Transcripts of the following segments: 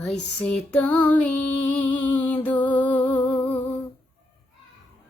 Vai ser tão lindo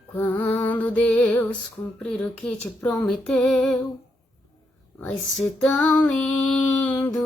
quando Deus cumprir o que te prometeu. Vai ser tão lindo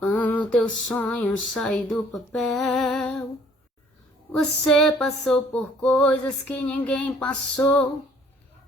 quando teu sonho sair do papel. Você passou por coisas que ninguém passou,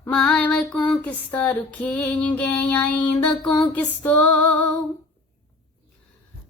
mas vai conquistar o que ninguém ainda conquistou.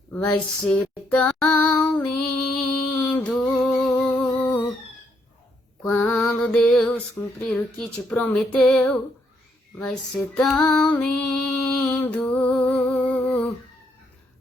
Vai ser tão lindo quando Deus cumprir o que te prometeu. Vai ser tão lindo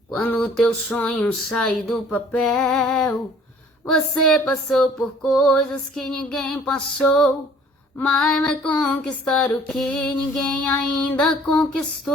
quando o teu sonho sair do papel. Você passou por coisas que ninguém passou, mas vai conquistar o que ninguém ainda conquistou.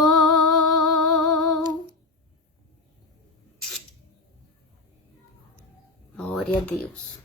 Glória a Deus.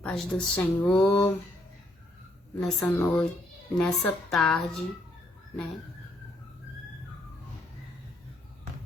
Paz do Senhor nessa noite, nessa tarde, né?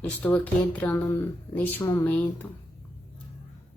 Estou aqui entrando neste momento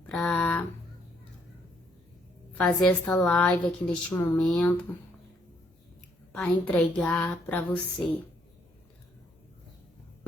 para fazer esta live aqui neste momento, para entregar para você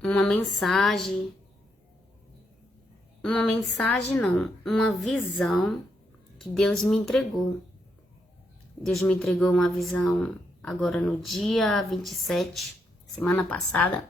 uma mensagem não, uma visão que Deus me entregou. Deus me entregou uma visão agora no dia 27, semana passada,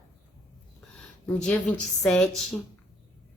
no dia 27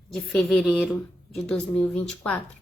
de fevereiro de 2024.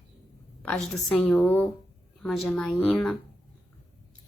Paz do Senhor, irmã Janaína.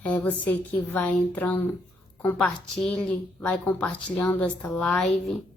É você que vai entrando, compartilhe, vai compartilhando esta live.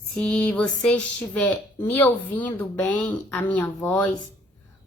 Se você estiver me ouvindo bem, a minha voz,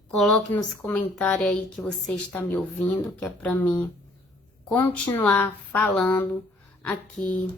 coloque nos comentários aí que você está me ouvindo, que é para mim continuar falando aqui,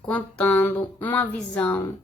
contando uma visão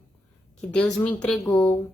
que Deus me entregou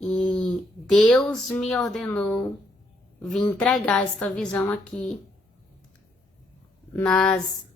e Deus me ordenou vir entregar esta visão aqui nas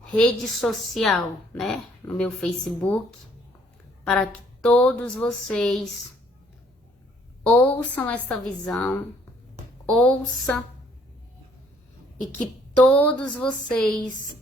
redes sociais, né? No meu Facebook, para que todos vocês ouçam esta visão, ouçam, e que todos vocês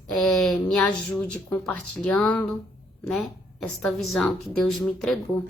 me ajudem compartilhando, né, esta visão que Deus me entregou,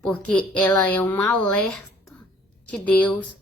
porque ela é um alerta de Deus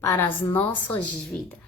para as nossas vidas,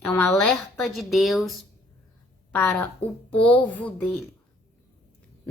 é um alerta de Deus para o povo dele.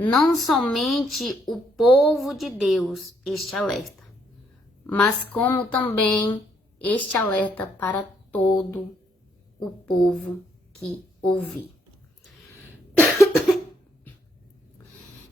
Não somente o povo de Deus este alerta, mas como também este alerta para todo o povo que ouvir.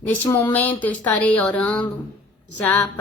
Neste momento eu estarei orando já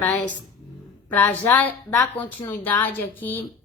para já dar continuidade aqui,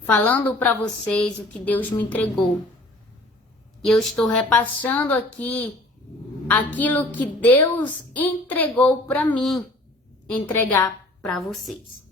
falando para vocês o que Deus me entregou. E eu estou repassando aqui aquilo que Deus entregou para mim, entregar para vocês.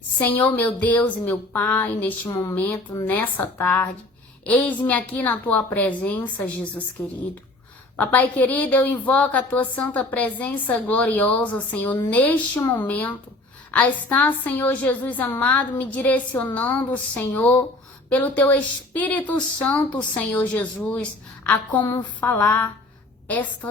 Senhor, meu Deus e meu Pai, neste momento, nessa tarde, eis-me aqui na tua presença, Jesus querido. Papai querido, eu invoco a tua santa presença gloriosa, Senhor, neste momento, a estar, Senhor Jesus amado, me direcionando, Senhor, pelo teu Espírito Santo, Senhor Jesus, a como falar esta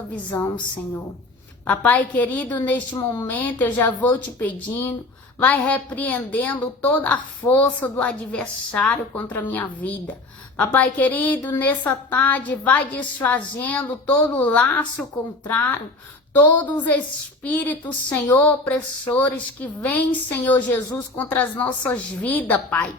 visão, Senhor. Papai querido, neste momento eu já vou te pedindo, vai repreendendo toda a força do adversário contra a minha vida. Papai querido, nessa tarde vai desfazendo todo o laço contrário, todos os espíritos, Senhor, opressores que vêm, Senhor Jesus, contra as nossas vidas, Pai.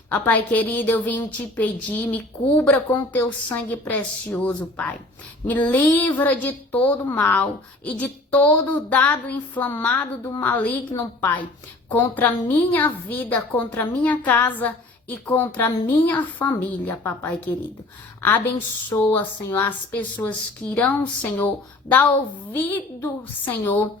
Papai querido, eu venho te pedir, me cubra com o teu sangue precioso, Pai. Me livra de todo mal e de todo dado inflamado do maligno, Pai, contra a minha vida, contra a minha casa e contra a minha família, papai querido. Abençoa, Senhor, as pessoas que irão, Senhor, dar ouvido, Senhor,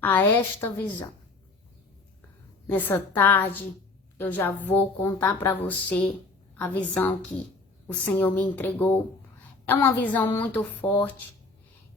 a esta visão. Nessa tarde, eu já vou contar para você a visão que o Senhor me entregou. É uma visão muito forte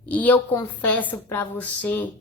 E eu confesso para você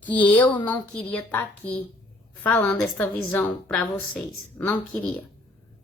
que eu não queria estar aqui falando esta visão para vocês. Não queria.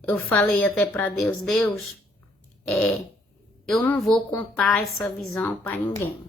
Eu falei até para Deus, Deus, eu não vou contar essa visão para ninguém.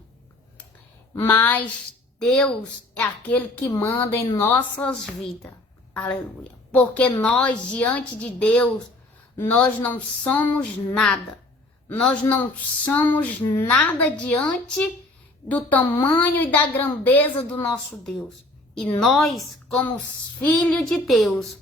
Mas Deus é aquele que manda em nossas vidas. Aleluia. Porque nós, diante de Deus, nós não somos nada. Nós não somos nada diante do tamanho e da grandeza do nosso Deus. E nós, como filhos de Deus,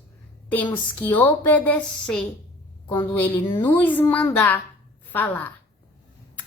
temos que obedecer quando Ele nos mandar falar.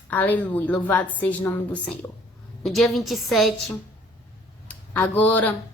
Aleluia. Louvado seja o nome do Senhor. No dia 27, agora,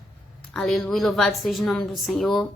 aleluia, louvado seja o nome do Senhor.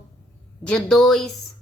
Dia 2,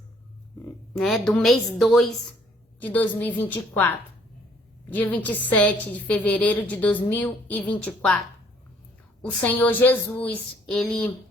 do mês 2 de 2024. Dia 27 de fevereiro de 2024. O Senhor Jesus, Ele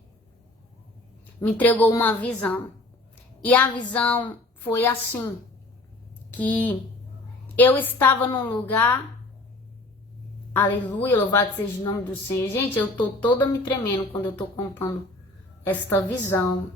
me entregou uma visão. E a visão foi assim, que eu estava num lugar, aleluia, louvado seja o nome do Senhor. Gente, eu tô toda me tremendo quando eu tô contando esta visão.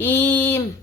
E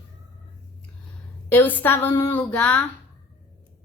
eu estava num lugar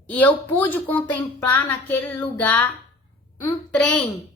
e eu pude contemplar naquele lugar um trem,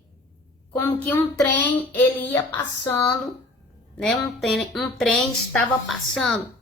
como que um trem ele ia passando, né? Um trem estava passando.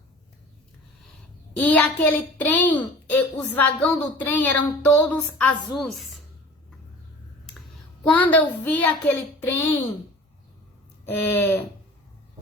E aquele trem, os vagões do trem eram todos azuis. Quando eu vi aquele trem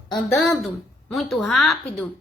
andando muito rápido,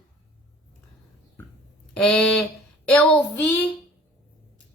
eu ouvi,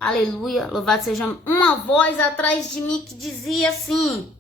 aleluia, louvado seja, uma voz atrás de mim que dizia assim: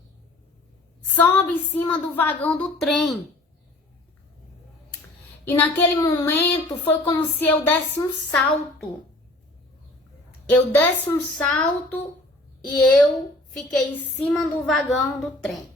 sobe em cima do vagão do trem. E naquele momento foi como se eu desse um salto. Eu desse um salto e eu fiquei em cima do vagão do trem.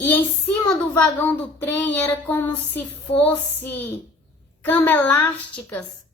E em cima do vagão do trem era como se fosse cama elásticas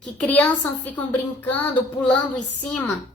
que crianças ficam brincando, pulando em cima.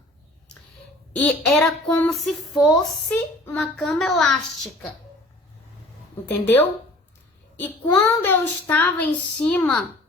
E era como se fosse uma cama elástica. Entendeu? E quando eu estava em cima,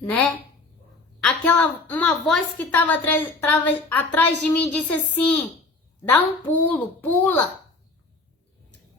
né? Uma voz que estava atrás de mim disse assim: dá um pulo, pula.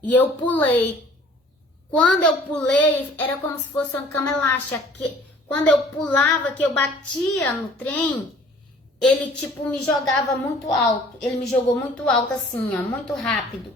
E eu pulei. Quando eu pulei, era como se fosse uma cama elástica. Quando eu pulava, que eu batia no trem, ele tipo me jogava muito alto. Ele me jogou muito alto assim, ó, muito rápido.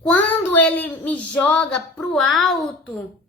Quando ele me joga pro alto,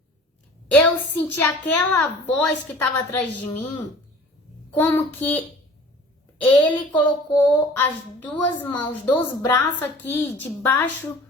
eu senti aquela voz que estava atrás de mim, como que ele colocou as duas mãos, dois braços aqui, debaixo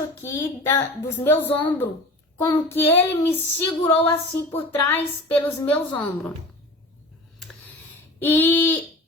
aqui dos meus ombros. Como que ele me segurou assim por trás, pelos meus ombros. E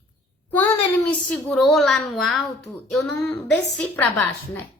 quando ele me segurou lá no alto, eu não desci para baixo, né?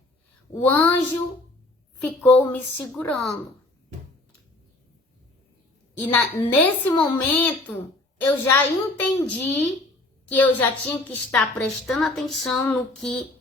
O anjo ficou me segurando. E nesse momento, eu já entendi que eu já tinha que estar prestando atenção no que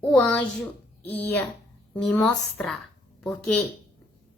o anjo ia me mostrar. Porque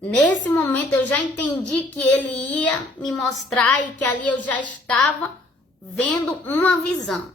nesse momento eu já entendi que ele ia me mostrar e que ali eu já estava vendo uma visão.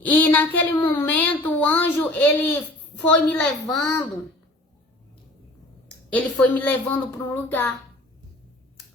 E naquele momento o anjo, ele foi me levando para um lugar.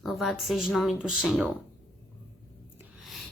Louvado seja o nome do Senhor.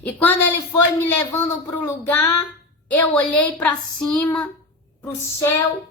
E quando ele foi me levando para o lugar, eu olhei para cima, para o céu,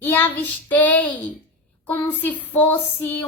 e avistei como se fosse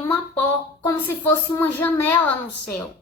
como se fosse uma janela no céu.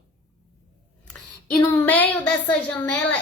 E no meio dessa janela,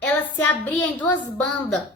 ela se abria em duas bandas.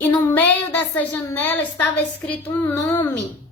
E no meio dessa janela estava escrito um nome.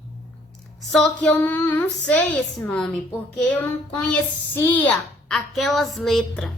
Só que eu não sei esse nome, porque eu não conhecia aquelas letras.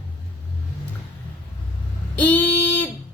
E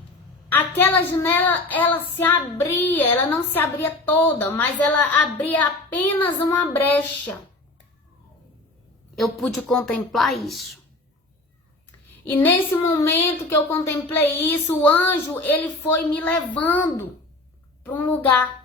aquela janela, ela se abria, ela não se abria toda, mas ela abria apenas uma brecha. Eu pude contemplar isso. E nesse momento que eu contemplei isso, o anjo, ele foi me levando para um lugar.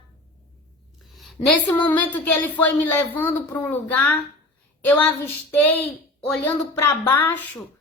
Nesse momento que ele foi me levando para um lugar, eu avistei, olhando para baixo,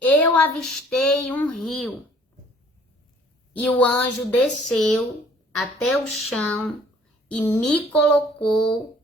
eu avistei um rio. E o anjo desceu até o chão e me colocou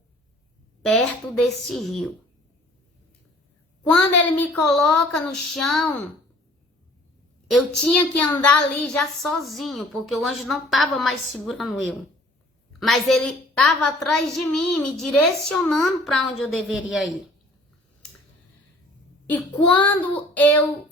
perto desse rio. Quando ele me coloca no chão, eu tinha que andar ali já sozinho, porque o anjo não estava mais segurando eu. Mas ele estava atrás de mim, me direcionando para onde eu deveria ir. E quando eu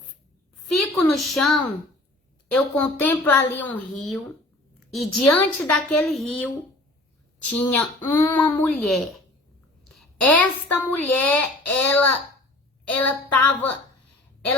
fico no chão, eu contemplo ali um rio, e diante daquele rio tinha uma mulher. Esta mulher, ela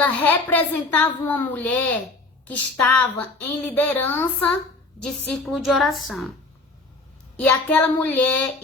representava uma mulher que estava em liderança de círculo de oração. E aquela mulher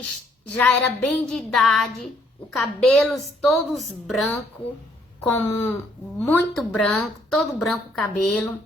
já era bem de idade, os cabelos todos brancos, como muito branco, todo branco o cabelo.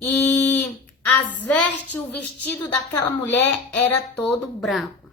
E as vestes, o vestido daquela mulher era todo branco.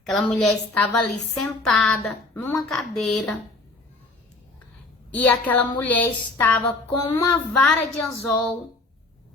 Aquela mulher estava ali sentada numa cadeira. E aquela mulher estava com uma vara de anzol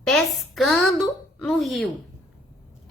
pescando no rio.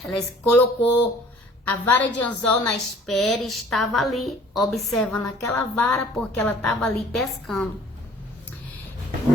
Ela colocou a vara de anzol na espera e estava ali observando aquela vara porque ela estava ali pescando.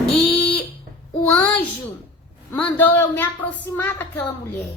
E o anjo mandou eu me aproximar daquela mulher.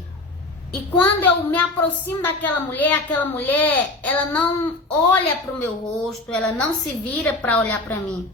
E quando eu me aproximo daquela mulher, ela não olha para o meu rosto, ela não se vira para olhar para mim.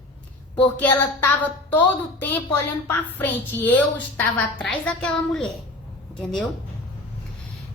Porque ela estava todo o tempo olhando para frente e eu estava atrás daquela mulher, entendeu?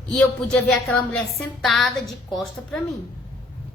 E eu podia ver aquela mulher sentada de costa para mim.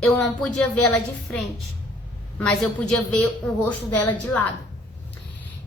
Eu não podia ver ela de frente, mas eu podia ver o rosto dela de lado.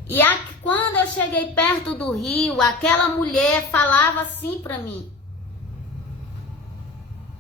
E quando eu cheguei perto do rio, aquela mulher falava assim para mim: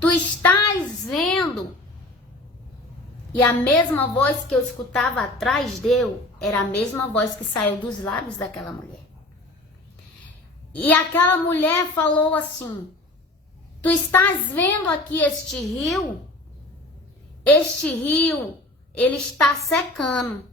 tu estás vendo? E a mesma voz que eu escutava atrás dele era a mesma voz que saiu dos lábios daquela mulher. E aquela mulher falou assim: tu estás vendo aqui este rio? Este rio, ele está secando.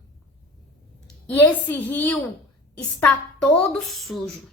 E esse rio está todo sujo.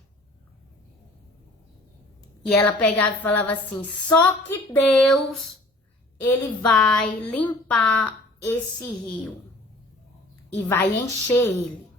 E ela pegava e falava assim: só que Deus, ele vai limpar esse rio e vai encher ele.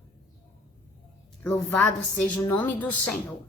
Louvado seja o nome do Senhor.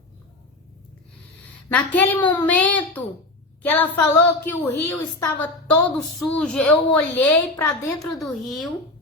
Naquele momento que ela falou que o rio estava todo sujo, eu olhei para dentro do rio.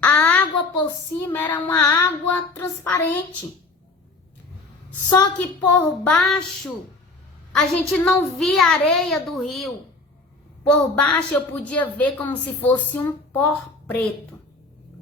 A água por cima era uma água transparente. Só que por baixo a gente não via a areia do rio. Por baixo eu podia ver como se fosse um pó preto.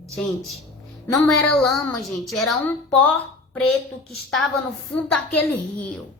Gente, não era lama, gente, era um pó preto que estava no fundo daquele rio.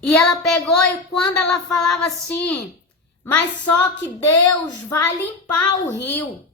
E ela pegou e quando ela falava assim: mas só que Deus vai limpar o rio.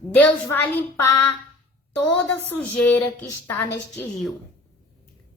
Deus vai limpar toda a sujeira que está neste rio.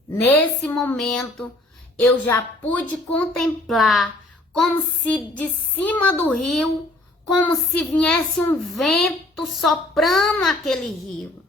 Nesse momento, eu já pude contemplar como se de cima do rio, como se viesse um vento soprando aquele rio.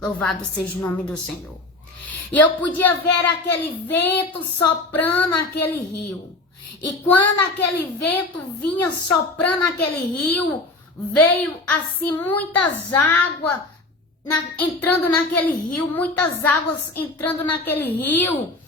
Louvado seja o nome do Senhor. E eu podia ver aquele vento soprando aquele rio. E quando aquele vento vinha soprando aquele rio, veio assim muitas águas entrando naquele rio, muitas águas entrando naquele rio.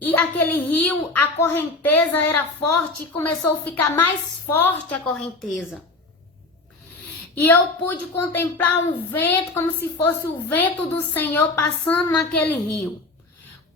E aquele rio, a correnteza era forte e começou a ficar mais forte a correnteza. E eu pude contemplar um vento como se fosse o vento do Senhor passando naquele rio.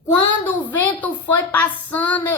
Quando o vento foi passando,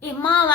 irmão,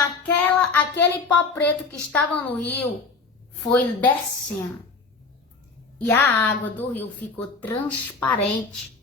aquele pó preto que estava no rio foi descendo. E a água do rio ficou transparente.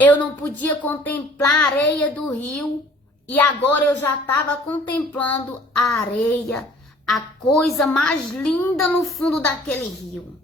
Eu não podia contemplar a areia do rio. E agora eu já estava contemplando a areia, a coisa mais linda no fundo daquele rio.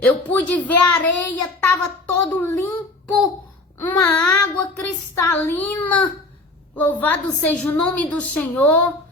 Eu pude ver a areia, estava todo limpo, uma água cristalina. Louvado seja o nome do Senhor.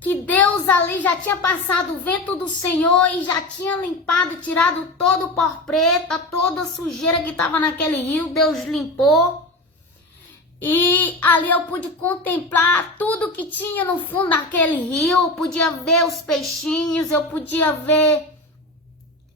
Que Deus ali já tinha passado o vento do Senhor e já tinha limpado, tirado todo o pó preto, toda a sujeira que estava naquele rio. Deus limpou. E ali eu pude contemplar tudo que tinha no fundo daquele rio. Eu podia ver os peixinhos, eu podia ver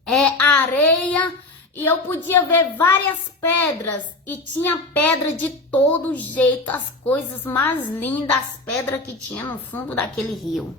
a areia e eu podia ver várias pedras. E tinha pedra de todo jeito, as coisas mais lindas, as pedras que tinha no fundo daquele rio.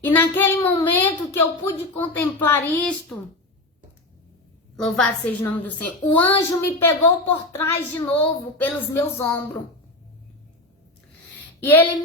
E naquele momento que eu pude contemplar isto, louvado seja o nome do Senhor, o anjo me pegou por trás de novo, pelos meus ombros. E ele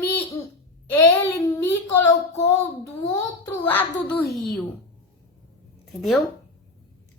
me colocou do outro lado do rio. Entendeu?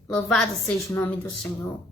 Louvado seja o nome do Senhor.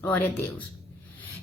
Glória a Deus.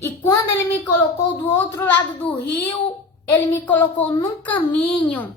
E quando ele me colocou do outro lado do rio, ele me colocou num caminho.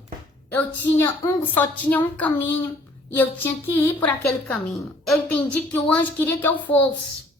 Só tinha um caminho. E eu tinha que ir por aquele caminho. Eu entendi que o anjo queria que eu fosse.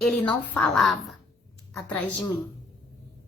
Ele não falava atrás de mim.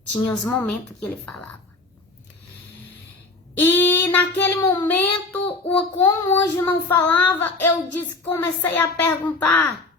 Tinha os momentos que ele falava. E naquele momento, como o anjo não falava, eu comecei a perguntar: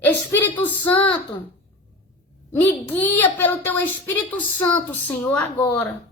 Espírito Santo, me guia pelo teu Espírito Santo, Senhor, agora.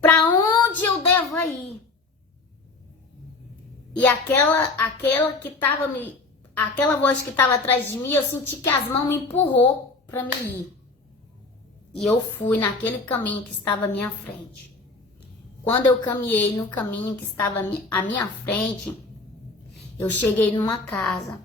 Para onde eu devo ir? E aquela voz que estava atrás de mim, eu senti que as mãos me empurrou para me ir. E eu fui naquele caminho que estava à minha frente. Quando eu caminhei no caminho que estava à minha frente, eu cheguei numa casa.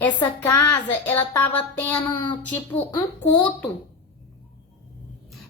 Essa casa, ela estava tendo um culto.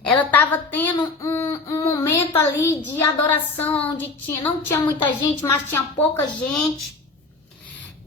Ela estava tendo um momento ali de adoração, onde não tinha muita gente, mas tinha pouca gente.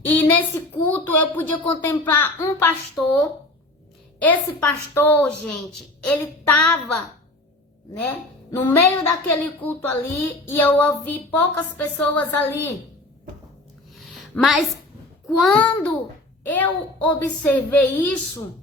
E nesse culto eu podia contemplar um pastor. Esse pastor, gente, ele estava, no meio daquele culto ali, e eu ouvi poucas pessoas ali. Mas quando eu observei isso,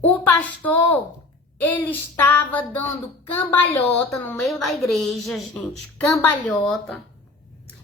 o pastor, ele estava dando cambalhota no meio da igreja, gente. Cambalhota.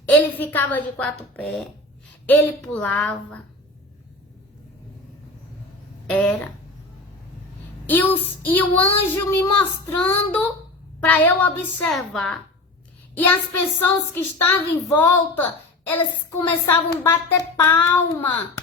Ele ficava de 4 pés. Ele pulava. E o anjo me mostrando para eu observar. E as pessoas que estavam em volta, elas começavam a bater palma.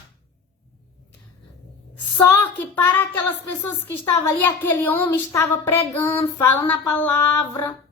Só que para aquelas pessoas que estavam ali, aquele homem estava pregando, falando a palavra,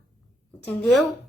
entendeu?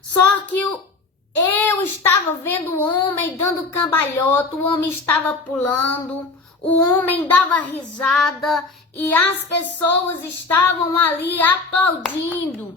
Só que eu estava vendo o homem dando cambalhota, o homem estava pulando, o homem dava risada e as pessoas estavam ali aplaudindo.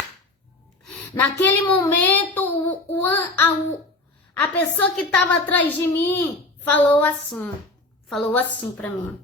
Naquele momento, a pessoa que estava atrás de mim falou assim para mim: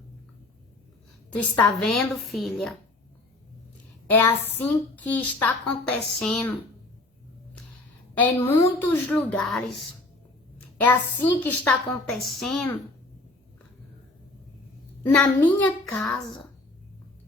tu está vendo, filha? É assim que está acontecendo em muitos lugares. É assim que está acontecendo na minha casa.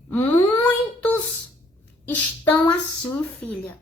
Muitos estão assim, filha,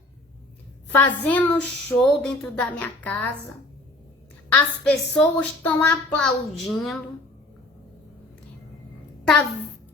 fazendo show dentro da minha casa. As pessoas estão aplaudindo.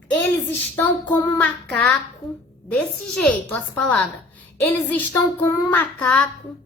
Eles estão como um macaco, desse jeito, as palavras. Eles estão como um macaco,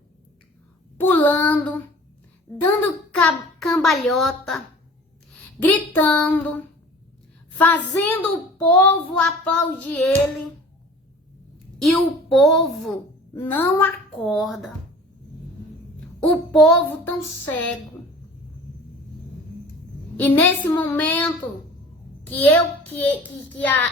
pulando, dando cambalhota, gritando, fazendo o povo aplaudir ele. E o povo não acorda. O povo tão cego. E nesse momento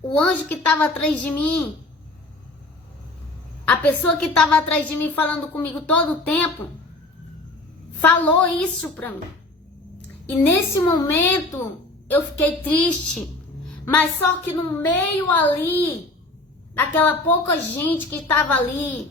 o anjo que estava atrás de mim, a pessoa que estava atrás de mim falando comigo todo o tempo, falou isso para mim. E nesse momento eu fiquei triste, mas só que no meio ali daquela pouca gente que estava ali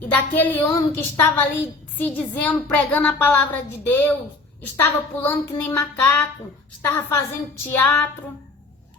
e daquele homem que estava ali se dizendo, pregando a palavra de Deus, estava pulando que nem macaco, estava fazendo teatro,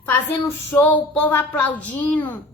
fazendo show, o povo aplaudindo.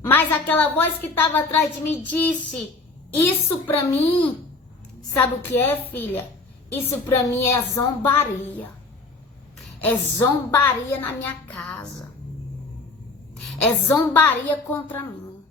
Mas aquela voz que estava atrás de mim disse: isso para mim, sabe o que é, filha? Isso para mim é zombaria. É zombaria na minha casa. É zombaria contra mim.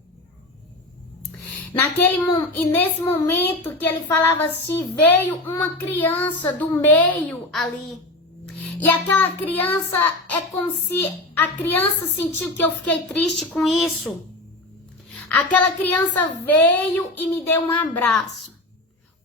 E nesse momento que ele falava assim, veio uma criança do meio ali. E aquela criança, é como se a criança sentiu que eu fiquei triste com isso. Aquela criança veio e me deu um abraço.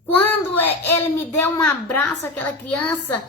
Quando ele me deu um abraço, aquela criança,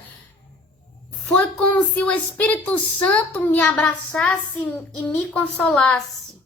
foi como se o Espírito Santo me abraçasse e me consolasse.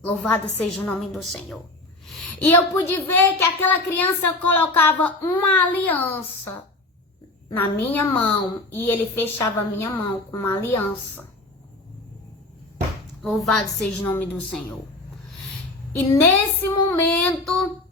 Louvado seja o nome do Senhor. E eu pude ver que aquela criança colocava uma aliança na minha mão e ele fechava a minha mão com uma aliança. Louvado seja o nome do Senhor. E nesse momento,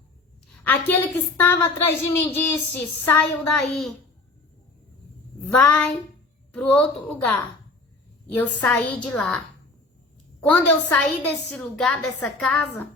aquele que estava atrás de mim disse: saiam daí, vai para o outro lugar. E eu saí de lá. Quando eu saí desse lugar, dessa casa,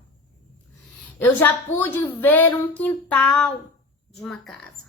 eu já pude ver um quintal de uma casa.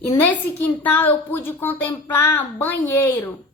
E nesse quintal eu pude contemplar banheiro,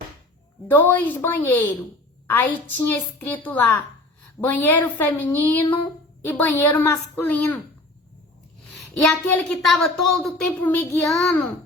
2 banheiros. Aí tinha escrito lá, banheiro feminino e banheiro masculino. E aquele que estava todo o tempo me guiando,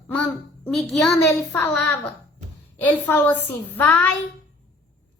ele falou assim: vai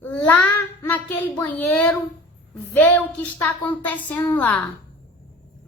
lá naquele banheiro, ver o que está acontecendo lá.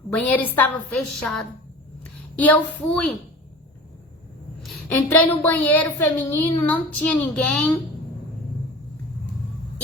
O banheiro estava fechado. E eu fui. Entrei no banheiro feminino, não tinha ninguém.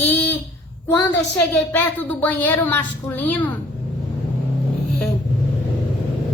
E quando eu cheguei perto do banheiro masculino,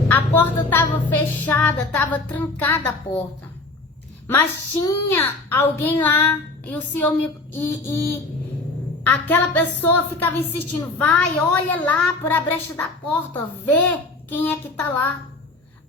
a porta estava fechada, estava trancada a porta. Mas tinha alguém lá e o Senhor aquela pessoa ficava insistindo: vai, olha lá por a brecha da porta, vê quem é que tá lá.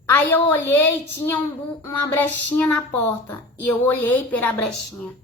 Aí eu olhei, tinha uma brechinha na porta e eu olhei pela brechinha.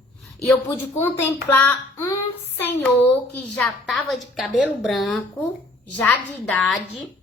E eu pude contemplar um senhor que já estava de cabelo branco, já de idade.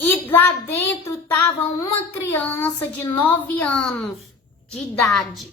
E lá dentro estava uma criança de 9 anos de idade.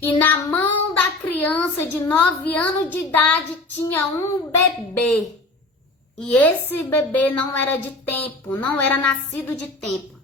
E na mão da criança de 9 anos de idade tinha um bebê. E esse bebê não era de tempo, não era nascido de tempo.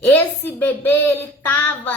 Esse bebê, ele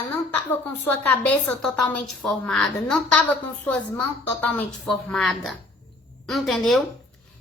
não estava com sua cabeça totalmente formada, não estava com suas mãos totalmente formadas, entendeu?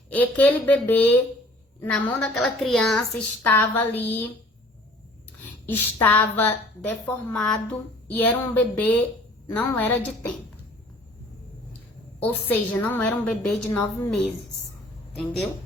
E aquele bebê, na mão daquela criança, estava ali, estava deformado e era um bebê, não era de tempo. Ou seja, não era um bebê de 9 meses, entendeu?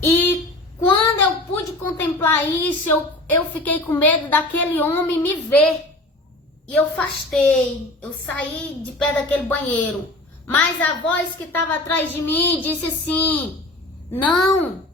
E quando eu pude contemplar isso, eu fiquei com medo daquele homem me ver. E eu afastei, eu saí de pé daquele banheiro. Mas a voz que estava atrás de mim disse assim: não,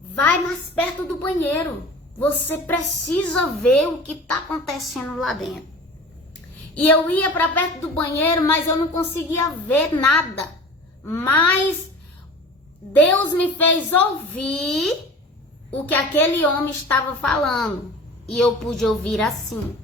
vai mais perto do banheiro. Você precisa ver o que está acontecendo lá dentro. E eu ia para perto do banheiro, mas eu não conseguia ver nada. Mas Deus me fez ouvir o que aquele homem estava falando. E eu pude ouvir assim.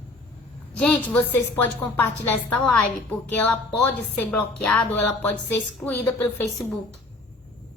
Gente, vocês podem compartilhar esta live, porque ela pode ser bloqueada ou ela pode ser excluída pelo Facebook.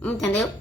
Entendeu?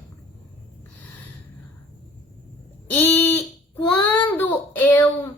E quando eu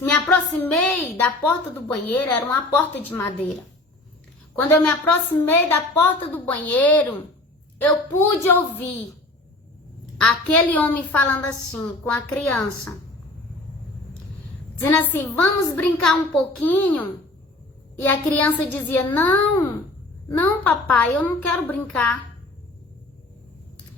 me aproximei da porta do banheiro, era uma porta de madeira. Quando eu me aproximei da porta do banheiro, eu pude ouvir aquele homem falando assim com a criança, dizendo assim: vamos brincar um pouquinho? E a criança dizia: não, papai, eu não quero brincar.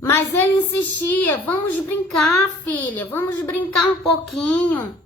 Mas ele insistia: vamos brincar, filha, vamos brincar um pouquinho.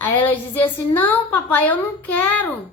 Aí ela dizia assim: não, papai, eu não quero.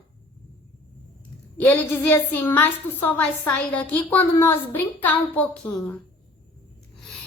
E ele dizia assim, mas tu só vai sair daqui quando nós brincar um pouquinho.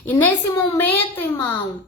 E nesse momento, irmão,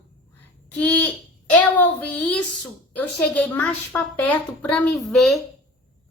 que eu ouvi isso, eu cheguei mais para perto para me ver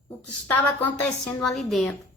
o que estava acontecendo ali dentro.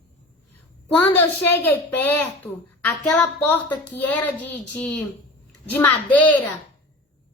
Quando eu cheguei perto, aquela porta que era de madeira,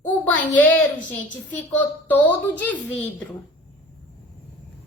o banheiro, gente, ficou todo de vidro.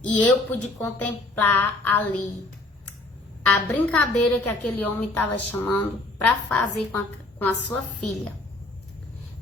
E eu pude contemplar ali a brincadeira que aquele homem estava chamando para fazer com a sua filha.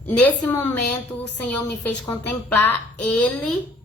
Nesse momento, o Senhor me fez contemplar ele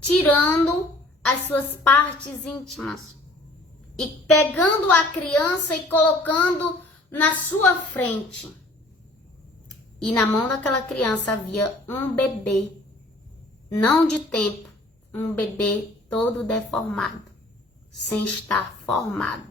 tirando as suas partes íntimas e pegando a criança e colocando na sua frente. E na mão daquela criança havia um bebê, não de tempo, um bebê todo deformado, sem estar formado,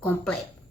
completo.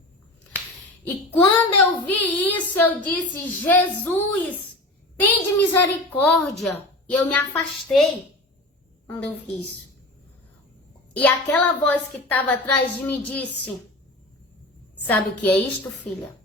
E quando eu vi isso, eu disse, Jesus, tem de misericórdia. E eu me afastei quando eu vi isso. E aquela voz que estava atrás de mim disse, sabe o que é isto, filha?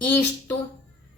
Isto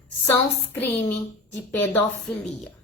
são os crimes de pedofilia.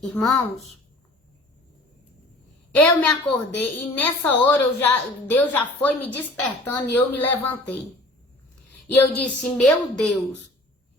Irmãos, eu me acordei e nessa hora Deus já foi me despertando e eu me levantei. E eu disse, meu Deus,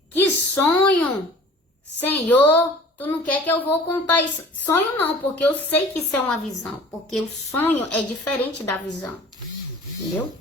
que sonho, Senhor, tu não quer que eu vou contar isso? Sonho não, porque eu sei que isso é uma visão, porque o sonho é diferente da visão, entendeu?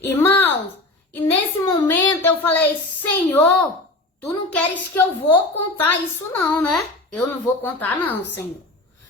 Irmãos, e nesse momento eu falei, Senhor, tu não queres que eu vou contar isso não, né? Eu não vou contar não, Senhor.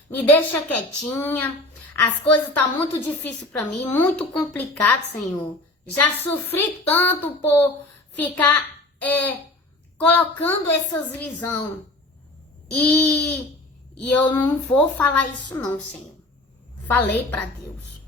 Me deixa quietinha, as coisas estão muito difíceis para mim, muito complicado, Senhor. Já sofri tanto por ficar colocando essas visões. E eu não vou falar isso não, Senhor. Falei para Deus.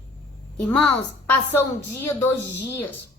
Irmãos, passou um dia, 2 dias.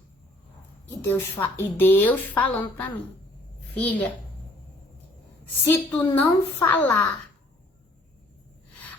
E Deus falando para mim. Filha, se tu não falar,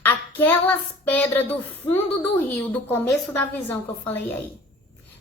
aquelas pedras do fundo do rio, do começo da visão que eu falei aí.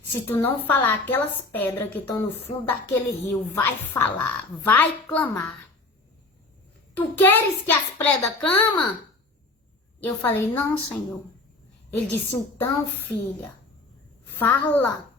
Se tu não falar, aquelas pedras que estão no fundo daquele rio, vai falar, vai clamar. Tu queres que as pedras clamam? Eu falei, não, Senhor. Ele disse, então, filha, fala,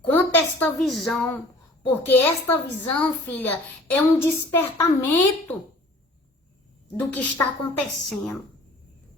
conta esta visão, porque esta visão, filha, é um despertamento do que está acontecendo,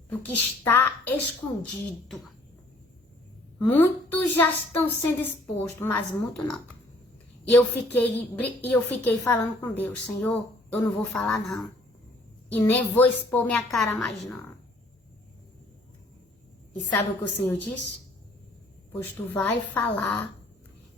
do que está escondido. Muitos já estão sendo expostos, mas muitos não. E eu fiquei falando com Deus, Senhor, eu não vou falar não. E nem vou expor minha cara mais não. E sabe o que o Senhor disse? Pois tu vai falar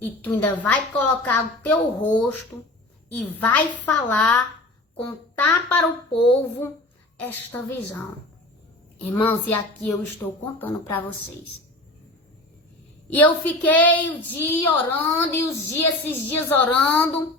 e tu ainda vai colocar o teu rosto e vai falar, contar para o povo esta visão. Irmãos, e aqui eu estou contando para vocês. E eu fiquei o dia orando e esses dias orando,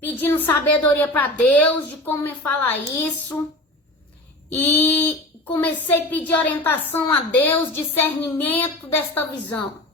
pedindo sabedoria para Deus de como me falar isso. E comecei a pedir orientação a Deus, discernimento desta visão.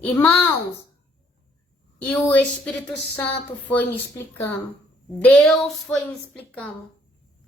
Irmãos, e o Espírito Santo foi me explicando. Deus foi me explicando.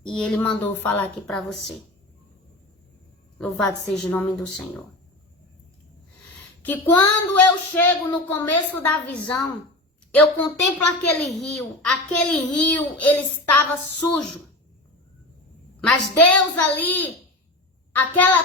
E Ele mandou falar aqui para você. Louvado seja o nome do Senhor. Que quando eu chego no começo da visão, eu contemplo aquele rio. Aquele rio, ele estava sujo. Mas Deus ali,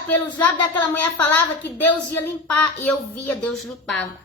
pelo lábio daquela mulher falava que Deus ia limpar. E eu via Deus limpava.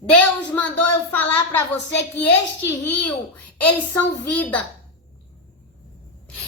Deus mandou eu falar para você que este rio, eles são vida.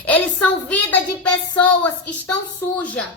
Eles são vida de pessoas que estão sujas.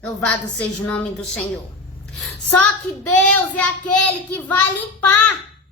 Louvado seja o nome do Senhor. Só que Deus é aquele que vai limpar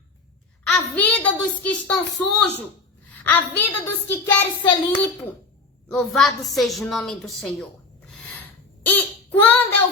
a vida dos que estão sujos, a vida dos que querem ser limpos. Louvado seja o nome do Senhor. E quando eu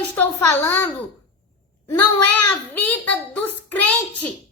estou falando, não é a vida dos crentes.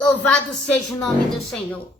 Louvado seja o nome do Senhor.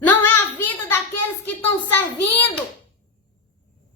Não é a vida daqueles que estão servindo.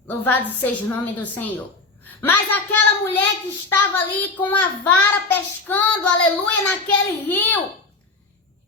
Louvado seja o nome do Senhor. Mas aquela mulher que estava ali com a vara pescando, aleluia, naquele rio.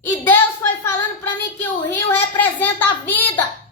E Deus foi falando para mim que o rio representa a vida.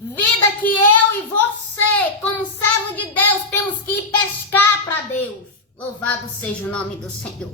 Vida que eu e você, como servo de Deus, temos que ir pescar para Deus. Louvado seja o nome do Senhor.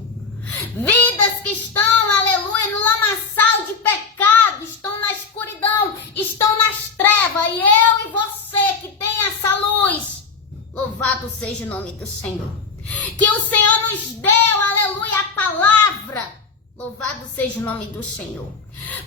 Vidas que estão, aleluia, no lamaçal de pecado, estão na escuridão, estão nas trevas. E eu e você que tem essa luz, louvado seja o nome do Senhor. Que o Senhor nos deu, aleluia, a palavra. Louvado seja o nome do Senhor.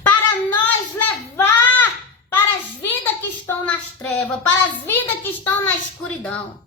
Para nós levar para as vidas que estão nas trevas, para as vidas que estão na escuridão,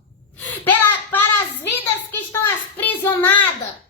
para as vidas que estão aprisionadas.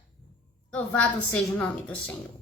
Louvado seja o nome do Senhor.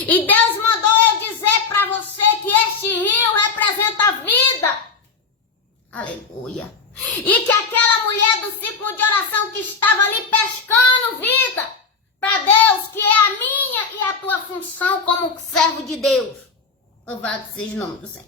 E Deus mandou eu dizer para você que este rio representa a vida. Aleluia. E que aquela mulher do ciclo de oração que estava ali pescando vida para Deus, que é a minha e a tua função como servo de Deus. Louvado seja o nome do Senhor.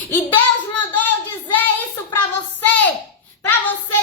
E Deus mandou eu dizer isso para você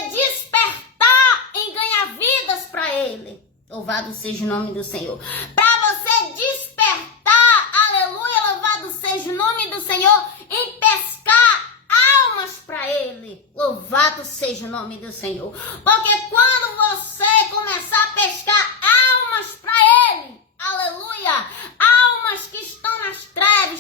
despertar em ganhar vidas para Ele. Louvado seja o nome do Senhor. Para você despertar, aleluia, louvado seja o nome do Senhor, em pescar almas para Ele. Louvado seja o nome do Senhor. Porque quando você começar a pescar almas para Ele, aleluia, almas que estão nas trevas,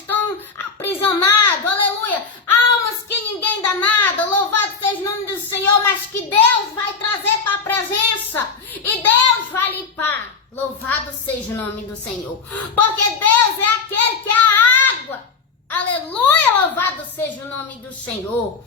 estão aprisionadas, aleluia, almas que ninguém dá nada, louvado seja o nome do Senhor, mas que Deus vai trazer para a presença e Deus vai limpar, louvado seja o nome do Senhor, porque Deus é aquele que é a água, aleluia, louvado seja o nome do Senhor,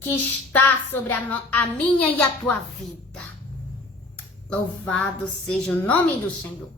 que está sobre a minha e a tua vida, louvado seja o nome do Senhor.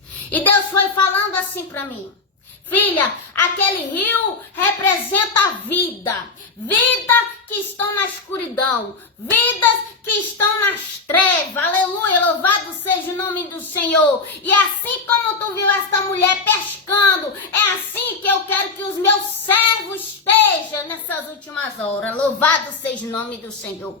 E Deus foi falando assim para mim. Filha, aquele rio representa a vida. Vida que estão na escuridão. Vidas que estão nas trevas. Aleluia, louvado seja o nome do Senhor. E assim como tu viu esta mulher pescando, é assim que eu quero que os meus servos estejam nessas últimas horas. Louvado seja o nome do Senhor.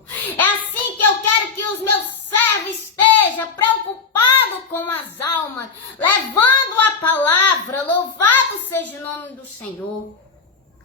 É assim que eu quero que os meus servos estejam preocupados com as almas, levando a palavra. Louvado seja o nome do Senhor.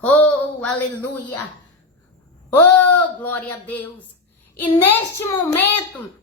Oh, aleluia. Oh, glória a Deus. E neste momento,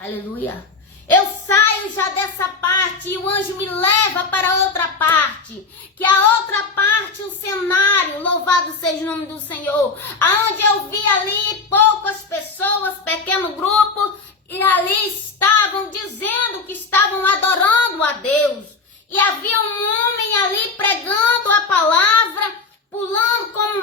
aleluia, eu saio já dessa parte e o anjo me leva para outra parte. Que a outra parte, o cenário, louvado seja o nome do Senhor. Aonde eu vi ali poucas pessoas, pequeno grupo, e ali estavam dizendo que estavam adorando a Deus. E havia um homem ali pregando a palavra, pulando como um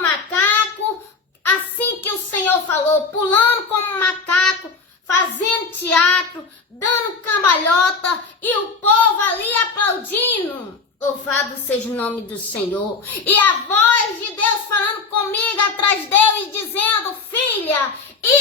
macaco, assim que o Senhor falou, pulando como um macaco, fazendo teatro, dando cambalhota, e o povo ali aplaudindo. Louvado seja o nome do Senhor. E a voz de Deus falando comigo atrás dele, dizendo: filha,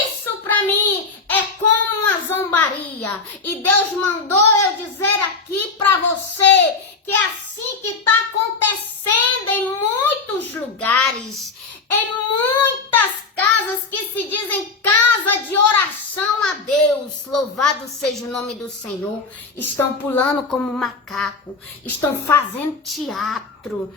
isso para mim é como uma zombaria. E Deus mandou eu dizer aqui para você que é assim que está acontecendo em muitos lugares, em muitas casas que se dizem casa de oração a Deus. Louvado seja o nome do Senhor. Estão pulando como macaco, estão fazendo teatro.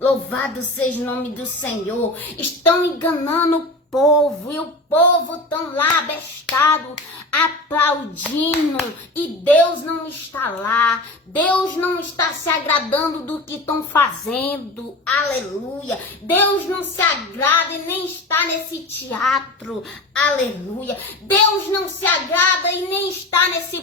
Louvado seja o nome do Senhor. Estão enganando o povo, e o povo estão lá abestado, aplaudindo, e Deus não está lá. Deus não está se agradando do que estão fazendo. Aleluia. Deus não se agrada e nem está nesse teatro. Aleluia. Deus não se agrada e nem está nesse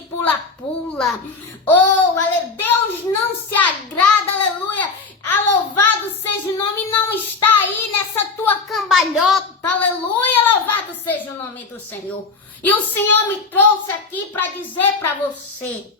pula-pula. Oh, aleluia. Deus não se agrada, aleluia. Louvado seja o nome, não está aí nessa tua cambalhota. Aleluia, louvado seja o nome do Senhor. E o Senhor me trouxe aqui para dizer para você: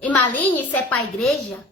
Emaline, isso é para a igreja?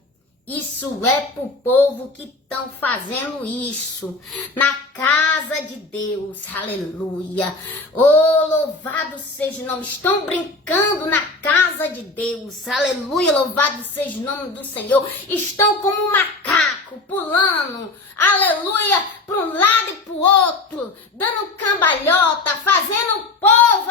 Isso é para o povo que estão fazendo isso na casa de Deus. Aleluia. Oh, louvado seja o nome. Estão brincando na casa de Deus. Aleluia. Louvado seja o nome do Senhor. Estão como um macaco. macaco, pulando, aleluia, para um lado e para o outro, dando cambalhota, fazendo o povo,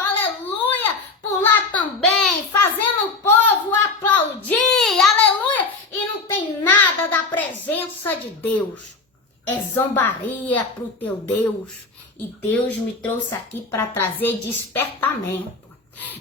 aleluia, pular também, fazendo o povo aplaudir, aleluia, e não tem nada da presença de Deus. É zombaria para o teu Deus. E Deus me trouxe aqui para trazer despertamento.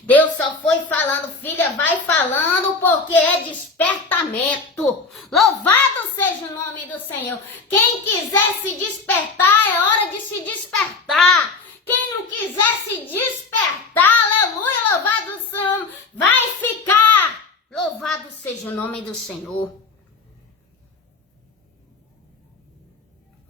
Deus só foi falando, filha, vai falando porque é despertamento. Louvado seja o nome do Senhor. Quem quiser se despertar, é hora de se despertar. Quem não quiser se despertar, aleluia, louvado seja o nome, vai ficar. Louvado seja o nome do Senhor.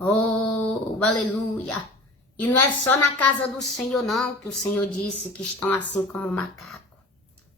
Oh, aleluia. E não é só na casa do Senhor não, que o Senhor disse que estão assim como macaco,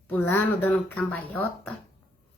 pulando, dando cambalhota,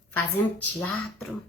fazendo teatro,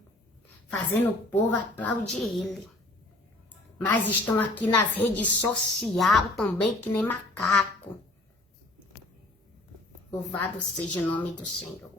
fazendo o povo aplaudir ele. Mas estão aqui nas redes sociais também, que nem macaco. Louvado seja o nome do Senhor.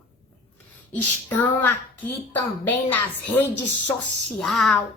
Estão aqui também nas redes sociais.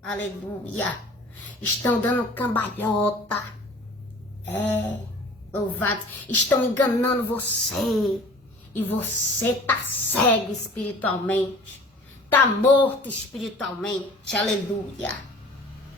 Aleluia. Estão dando cambalhota. Louvado. Estão enganando você. E você tá cego espiritualmente. Tá morto espiritualmente. Aleluia.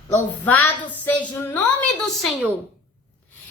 Louvado seja o nome do Senhor.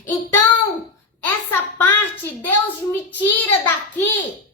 Então, essa parte, Deus me tira daqui.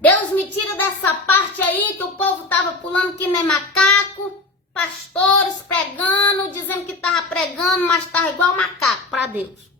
Deus me tira dessa parte aí que o povo tava pulando que nem macaco. Pastores pregando, dizendo que estava pregando, mas estava igual macaco para Deus.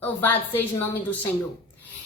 Louvado seja o nome do Senhor.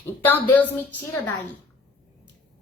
Então Deus me tira daí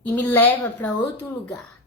e me leva para outro lugar.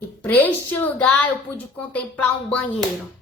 E para este lugar eu pude contemplar um banheiro.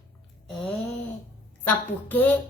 Sabe por quê?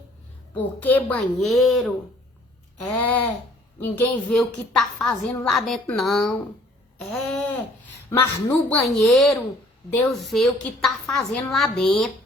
Porque banheiro, ninguém vê o que tá fazendo lá dentro não. Mas no banheiro Deus vê o que tá fazendo lá dentro.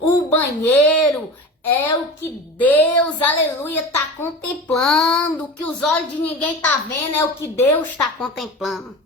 O banheiro é o que Deus, aleluia, tá contemplando. O que os olhos de ninguém tá vendo é o que Deus está contemplando.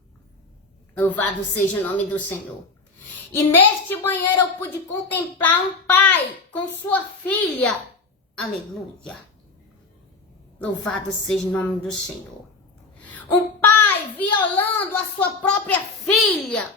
Louvado seja o nome do Senhor. E neste banheiro eu pude contemplar um pai com sua filha. Aleluia. Louvado seja o nome do Senhor. Um pai violando a sua própria filha.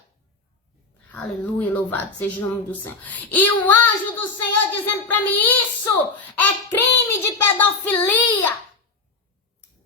Aleluia, louvado seja o nome do Senhor. E um anjo do Senhor dizendo para mim, isso é crime de pedofilia.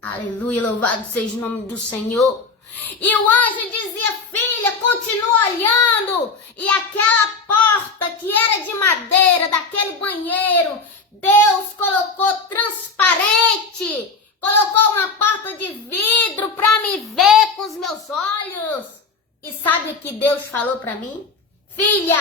Aleluia, louvado seja o nome do Senhor. E o anjo dizia, filha, continua olhando. E aquela porta que era de madeira, daquele banheiro, Deus colocou transparente. Colocou uma porta de vidro para me ver com os meus olhos. E sabe o que Deus falou para mim? Filha,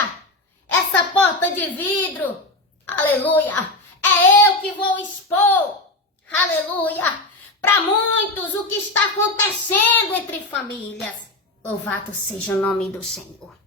essa porta de vidro, aleluia, é eu que vou expor, aleluia, para muitos o que está acontecendo entre famílias. Louvado seja o nome do Senhor.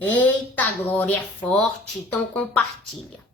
Eita, glória é forte, então compartilha.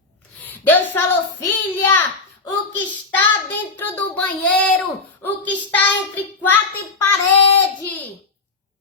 Deus falou, filha, o que está dentro do banheiro, o que está entre quatro paredes,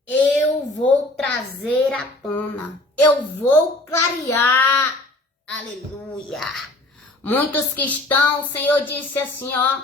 eu vou trazer à tona. Eu vou clarear. Aleluia. Muitos que estão, o Senhor disse assim, ó.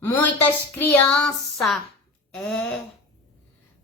Muitas crianças.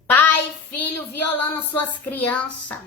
Pai e filho violando suas crianças.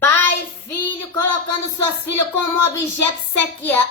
Pai e filho colocando suas filhas como objeto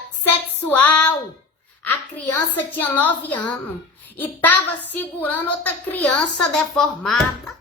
sexual. A criança tinha 9 anos. E estava segurando outra criança deformada.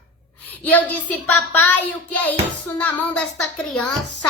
E eu disse, papai, o que é isso na mão desta criança?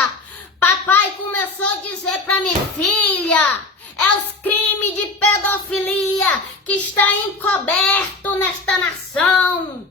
Papai começou a dizer para minha filha, é os crimes de pedofilia que está encoberto nesta nação.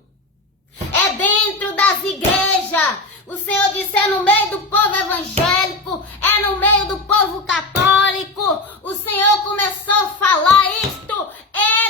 É dentro das igrejas. O Senhor disse, é no meio do povo evangélico, é no meio do povo católico. O Senhor começou a falar isto,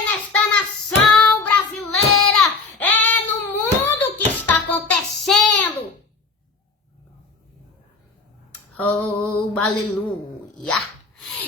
nesta nação brasileira, no mundo que está acontecendo. Oh, aleluia.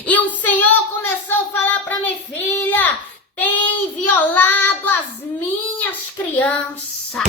E o Senhor começou a falar para minha filha, tem violado as minhas crianças.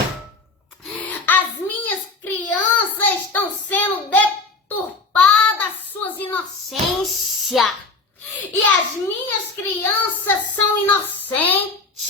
E as minhas crianças são inocentes.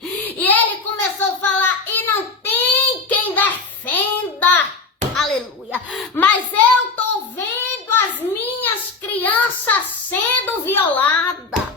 E ele começou a falar, e não tem quem defenda. Aleluia. Mas eu tô vendo as minhas crianças sendo violadas.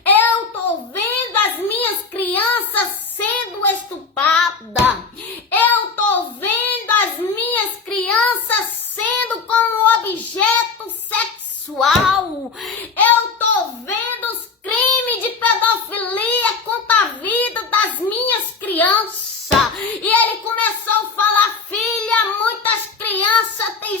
Eu tô vendo as minhas crianças sendo estupradas. Eu tô vendo as minhas crianças sendo como objeto sexual. Eu tô vendo os crimes de pedofilia contra a vida das minhas crianças. E ele começou a falar, filha, muitas crianças têm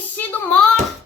sido mortas.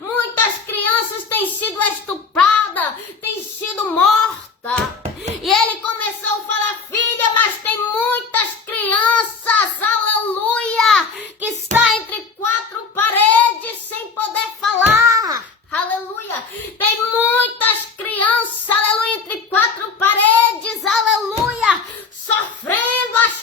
Muitas crianças têm sido estupradas, têm sido mortas. E ele começou a falar, filha, mas tem muitas crianças, aleluia, que está entre quatro paredes sem poder falar. Aleluia. Tem muitas crianças, aleluia, entre quatro paredes, aleluia, sofrendo as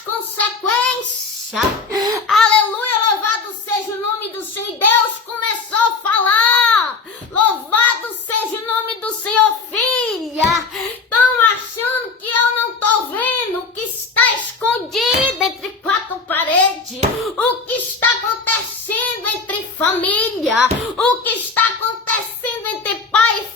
consequências. Aleluia, louvado seja o nome do Senhor. E Deus começou a falar, louvado seja o nome do Senhor, filha. Estão achando que eu não estou vendo o que está escondido entre quatro paredes, o que está acontecendo entre família, o que está acontecendo entre pai e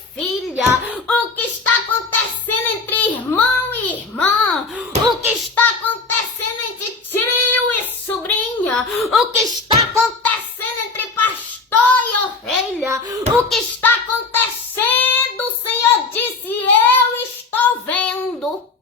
filha, o que está acontecendo entre irmão e irmã, o que está acontecendo entre tio e sobrinha, o que está acontecendo entre pastor e ovelha, o que está acontecendo, o Senhor disse, eu estou vendo.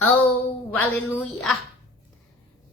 Oh, aleluia.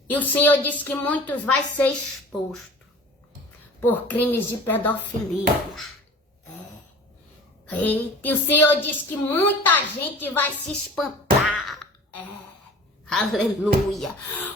E o Senhor disse que muitos vai ser exposto por crimes de pedofilia. Eita, e o Senhor disse que muita gente vai se espantar. Aleluia.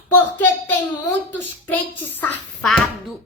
Porque tem muitos crentes safados.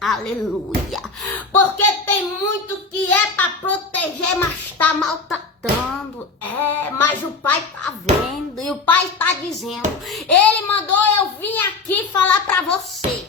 Aleluia. Porque tem muito que é para proteger, mas está maltratando. Mas o Pai está vendo. E o Pai está dizendo. Ele mandou eu vir aqui falar para você.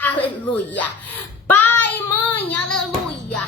Aleluia. Pai, mãe, aleluia.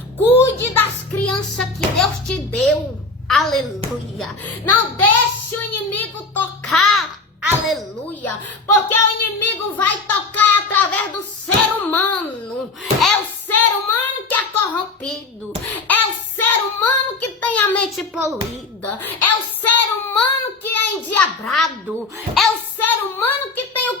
Cuide das crianças que Deus te deu. Aleluia. Não deixe o inimigo tocar. Aleluia. Porque o inimigo vai tocar através do ser humano. É o ser humano que é corrompido. É o ser humano que tem a mente poluída. É o ser humano que é endiabrado. É o ser humano que tem o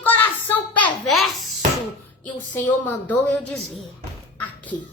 coração perverso. E o Senhor mandou eu dizer aqui.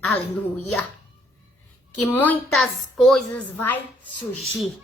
Aleluia. Que muitas coisas vai surgir.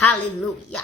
Aleluia.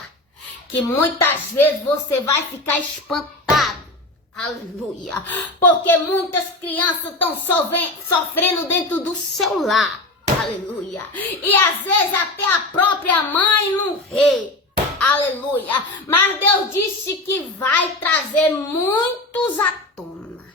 Que muitas vezes você vai ficar espantado. Aleluia. Porque muitas crianças estão sofrendo dentro do seu lar. Aleluia. E às vezes até a própria mãe não vê. Aleluia. Mas Deus disse que vai trazer muitos à tona.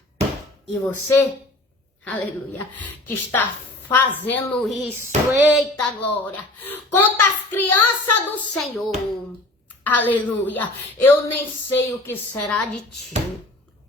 E você, aleluia, que está fazendo isso, eita glória, contra as crianças do Senhor. Aleluia. Eu nem sei o que será de ti.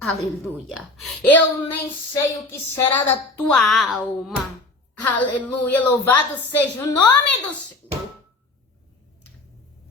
Aleluia. Eu nem sei o que será da tua alma. Aleluia. Louvado seja o nome do Senhor.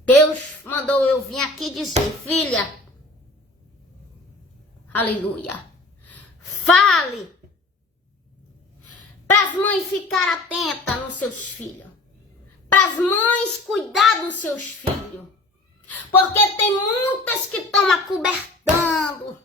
Deus mandou eu vir aqui dizer, filha, aleluia, fale para as mães ficar atentas nos seus filhos, para as mães cuidar dos seus filhos, porque tem muitas que estão acobertando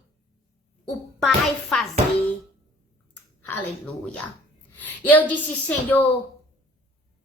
o pai fazer, aleluia. E eu disse, Senhor,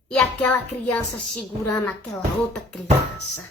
e aquela criança segurando aquela outra criança.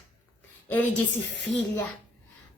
Ele disse, filha,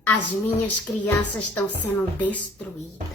as minhas crianças estão sendo destruídas.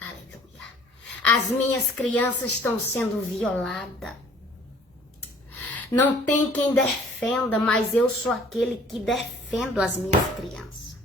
Aleluia. As minhas crianças estão sendo violadas. Não tem quem defenda, mas eu sou aquele que defendo as minhas crianças.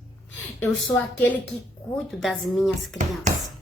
Eu sou aquele que cuido das minhas crianças.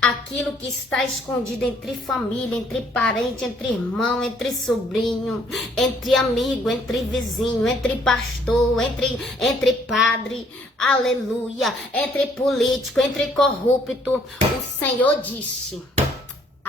Aquilo que está escondido entre família, entre parente, entre irmão, entre sobrinho, entre amigo, entre vizinho, entre pastor, entre padre, aleluia, entre político, entre corrupto, o Senhor disse,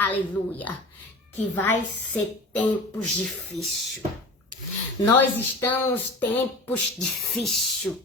aleluia, que vai ser tempos difíceis. Nós estamos em tempos difíceis.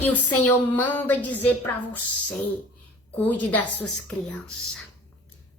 E o Senhor manda dizer para você, cuide das suas crianças.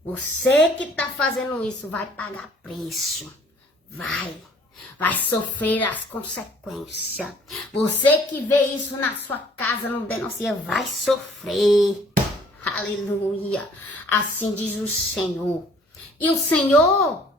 Você que está fazendo isso vai pagar preço. Vai sofrer as consequências. Você que vê isso na sua casa, não denuncia, vai sofrer. Aleluia. Assim diz o Senhor. E o Senhor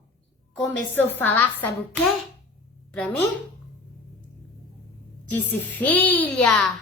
começou a falar, sabe o quê? Para mim? Disse, filha.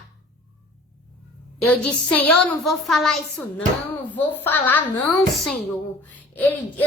Eu disse, Senhor, não vou falar isso não vou falar não, Senhor.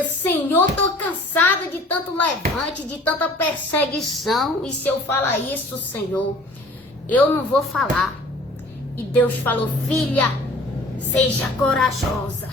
Senhor, tô cansado de tanto levante, de tanta perseguição. E se eu falar isso, Senhor, eu não vou falar. E Deus falou, filha, seja corajosa.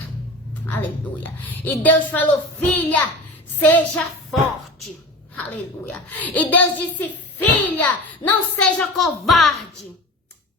Aleluia. E Deus falou, filha, seja forte. Aleluia. E Deus disse, filha, não seja covarde.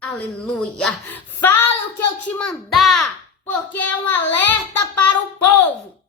Aleluia. Fala o que eu te mandar, porque é um alerta para o povo.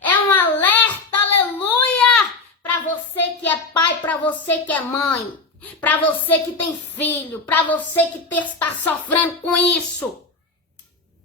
É um alerta, aleluia, para você que é pai, para você que é mãe, para você que tem filho, para você que está sofrendo com isso.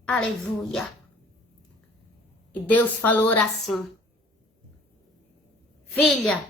Aleluia. E Deus falou assim, filha,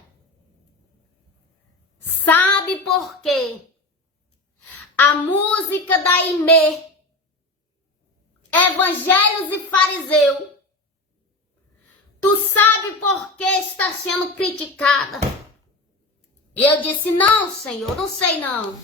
sabe por quê? A música da Aimee, Evangelhos e Fariseu, tu sabe por que está sendo criticada? E eu disse, não, Senhor, não sei não.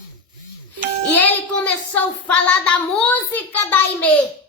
E ele começou a falar da música da Aimee.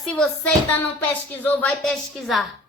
Se você ainda não pesquisou, vai pesquisar.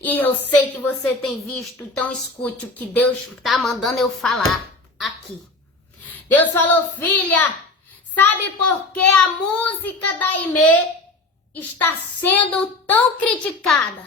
E eu sei que você tem visto, então escute o que Deus está mandando eu falar aqui. Deus falou, filha, sabe por que a música da Aimee está sendo tão criticada?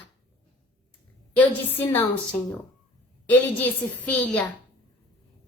Eu disse, não, Senhor. Ele disse, filha,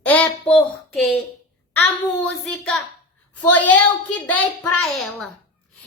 é porque a música foi eu que dei para ela.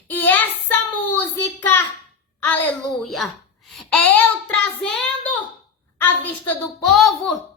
E essa música, aleluia, é eu trazendo à vista do povo,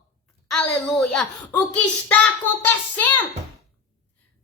aleluia, o que está acontecendo,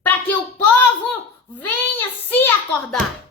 para que o povo venha se acordar.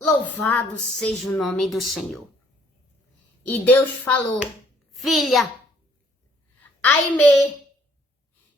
Louvado seja o nome do Senhor. E Deus falou, filha, a Aimee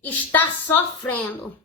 está sofrendo,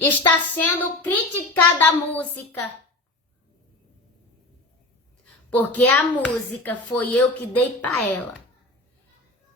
está sendo criticada a música, porque a música foi eu que dei para ela.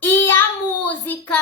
E a música,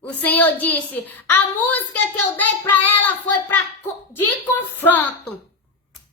o Senhor disse, a música que eu dei para ela foi de confronto.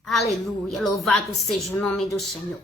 Aleluia, louvado seja o nome do Senhor.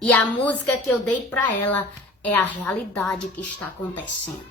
E a música que eu dei para ela é a realidade que está acontecendo.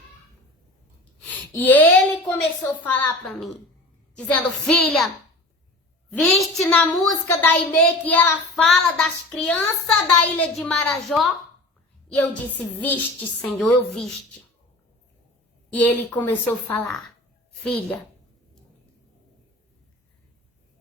E ele começou a falar para mim, dizendo, filha, viste na música da Aimee que ela fala das crianças da ilha de Marajó? E eu disse, viste, Senhor, eu viste. E ele começou a falar, filha,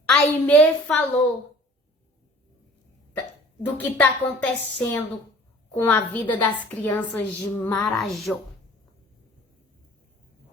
a Aimee falou do que está acontecendo com a vida das crianças de Marajó.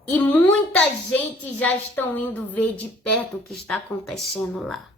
E muita gente já estão indo ver de perto o que está acontecendo lá.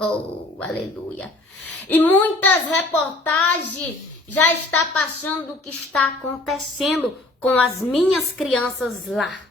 Oh, aleluia. E muitas reportagens já está passando o que está acontecendo com as minhas crianças lá.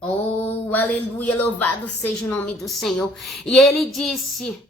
Oh, aleluia, louvado seja o nome do Senhor. E ele disse,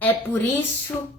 é por isso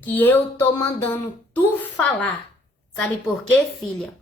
que eu tô mandando tu falar. Sabe por quê, filha?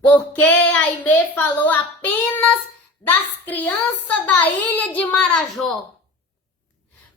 Porque a Aimee falou apenas das crianças da ilha de Marajó.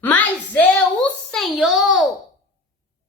Mas eu, o Senhor,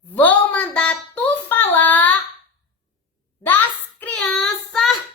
vou mandar tu falar das crianças,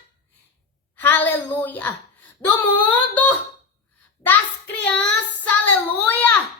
aleluia, do mundo, das crianças, aleluia.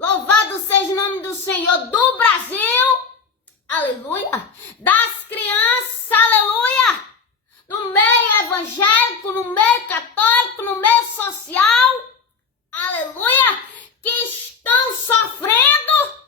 Louvado seja o nome do Senhor, do Brasil, aleluia, das crianças, aleluia, no meio evangélico, no meio católico, no meio social, aleluia, que estão sofrendo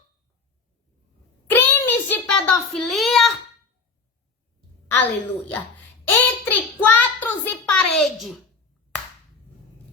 aleluia, entre quatro e parede.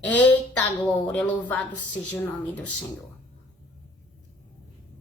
Eita glória, louvado seja o nome do Senhor.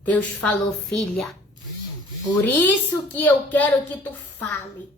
Deus falou, filha, por isso que eu quero que tu fale,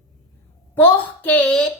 porque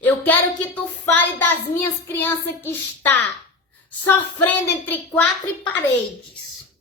eu quero que tu fale das minhas crianças que está sofrendo entre quatro paredes.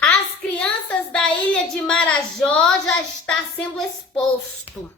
As crianças da ilha de Marajó já está sendo exposto.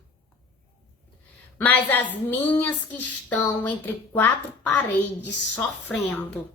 Mas as minhas que estão entre quatro paredes sofrendo,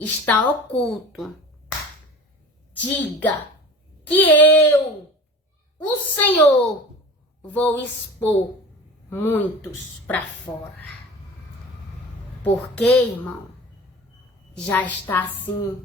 está oculto. Diga que eu, o Senhor, vou expor muitos para fora. Porque, irmão, já está assim.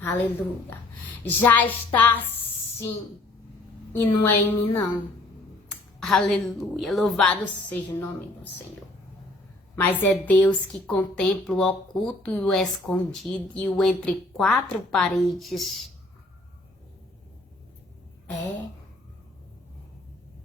Aleluia. Já está assim. E não é em mim, não. Aleluia. Louvado seja o nome do Senhor. Mas é Deus que contempla o oculto e o escondido e o entre quatro paredes.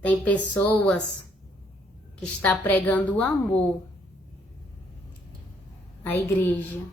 Tem pessoas que estão pregando o amor na igreja,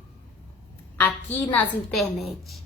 aqui nas internet,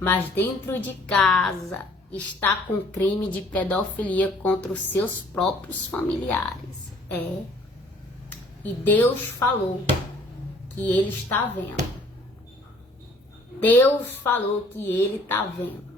mas dentro de casa está com crime de pedofilia contra os seus próprios familiares. E Deus falou que ele está vendo. Deus falou que ele está vendo.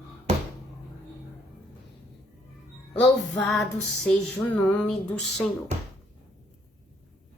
Louvado seja o nome do Senhor.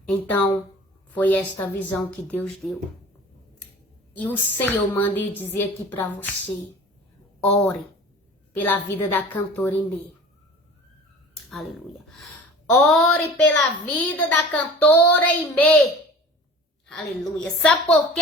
Então, foi esta visão que Deus deu. E o Senhor manda eu dizer aqui para você, ore pela vida da cantora Imê. Aleluia. Ore pela vida da cantora Imê. Aleluia. Sabe por quê?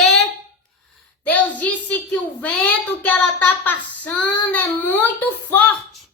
Deus disse que o vento que ela está passando é muito forte.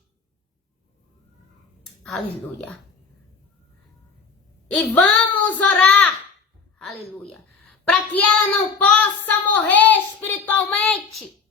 Aleluia. E vamos orar. Aleluia. Para que ela não possa morrer espiritualmente.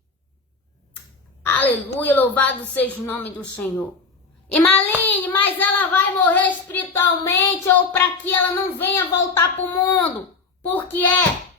Aleluia. Louvado seja o nome do Senhor. E Maline, mas ela vai morrer espiritualmente ou para que ela não venha voltar para o mundo? Por que é?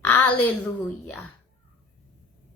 Aleluia.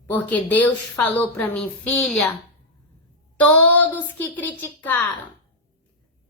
Porque Deus falou para mim, filha, todos que criticaram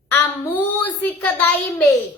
a música da Imê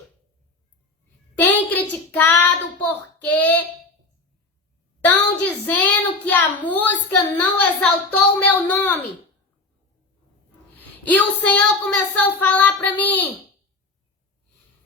têm criticado porque estão dizendo que a música não exaltou o meu nome. E o Senhor começou a falar para mim,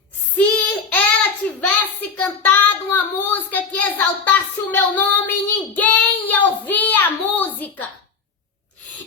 se ela tivesse cantado uma música que exaltasse o meu nome, ninguém ia ouvir a música.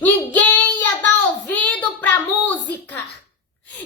Ninguém ia dar ouvido para a música.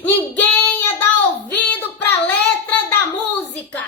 Ninguém ia dar ouvido para a letra da música.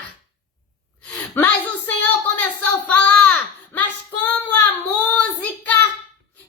Mas o Senhor começou a falar, mas como a música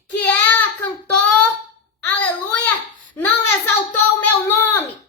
que ela cantou, aleluia, não exaltou o meu nome,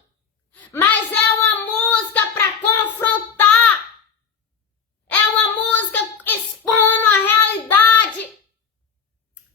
mas é uma música para confrontar, é uma música expondo a realidade,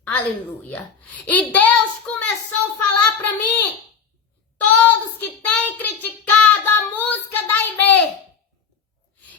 aleluia. E Deus começou a falar para mim, todos que têm criticado a música da Imê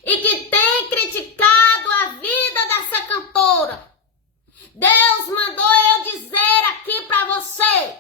e que têm criticado a vida dessa cantora, Deus mandou eu dizer aqui para você,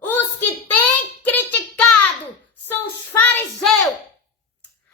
os que têm criticado são os fariseus.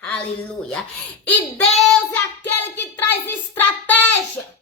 Aleluia. E Deus é aquele que traz estratégia.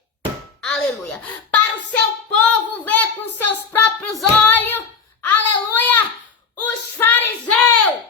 Aleluia. Para o seu povo ver com seus próprios olhos. Aleluia. Os fariseus.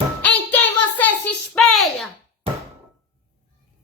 Em quem você se espelha.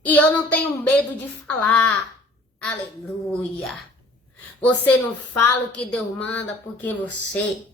E eu não tenho medo de falar. Aleluia. Você não fala o que Deus manda porque você,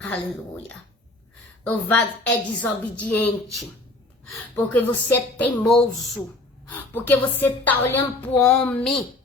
aleluia, louvado, é desobediente. Porque você é teimoso. Porque você está olhando para o homem.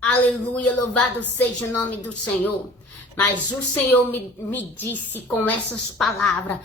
Aleluia, louvado seja o nome do Senhor. Mas o Senhor me disse com essas palavras,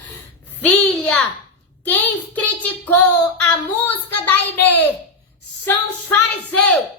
filha, quem criticou a música da Imê são os fariseus.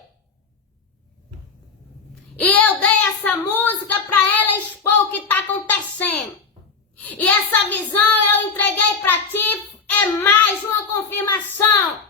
acontecendo. E essa visão eu entreguei para ti, é mais uma confirmação.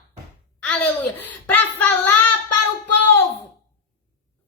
Aleluia. Para falar para o povo.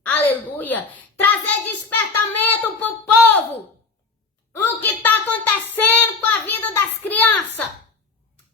Aleluia. Trazer despertamento para o povo. O que está acontecendo com a vida das crianças.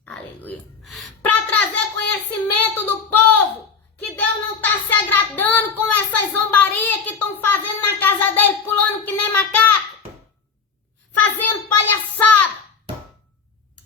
Aleluia. Para trazer conhecimento do povo. Que Deus não está se agradando com essas zombarias que estão fazendo na casa dele, pulando que nem macaco. Fazendo palhaçada.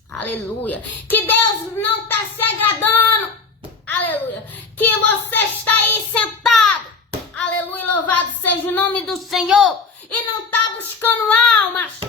Aleluia. Que Deus não está se agradando. Aleluia. Que você está aí sentado. Aleluia. Louvado seja o nome do Senhor. E não está buscando almas.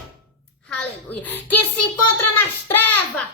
Aleluia. Que se encontra nas trevas.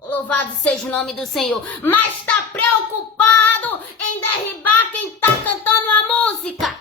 Louvado seja o nome do Senhor. Mas está preocupado em derribar quem está cantando a música.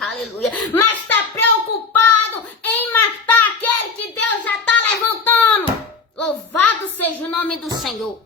Aleluia. Mas está preocupado em matar aquele que Deus já está levantando. Louvado seja o nome do Senhor.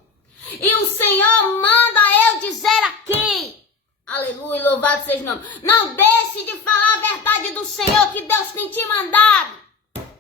E o Senhor manda eu dizer aqui. Aleluia. Louvado seja o nome. Não deixe de falar a verdade do Senhor que Deus tem te mandado.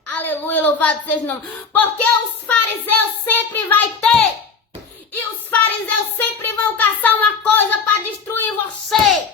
Aleluia, louvado seja o nome. Porque os fariseus sempre vai ter. E os fariseus sempre vão caçar uma coisa para destruir você.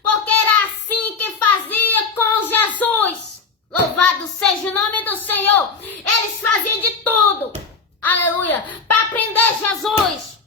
Porque era assim que fazia com Jesus. Louvado seja o nome do Senhor. Eles faziam de tudo. Aleluia. Para prender Jesus.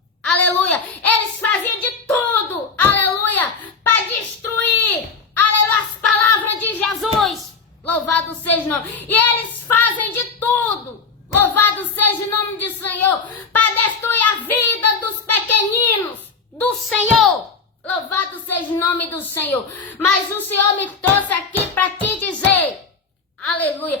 Aleluia. Eles faziam de tudo. Aleluia. Para destruir. Aleluia. As palavras de Jesus. Louvado seja o nome. E eles fazem de tudo. Louvado seja o nome do Senhor. Para destruir a vida dos pequeninos. Do Senhor. Louvado seja o nome do Senhor. Mas o Senhor me trouxe aqui para te dizer. Aleluia.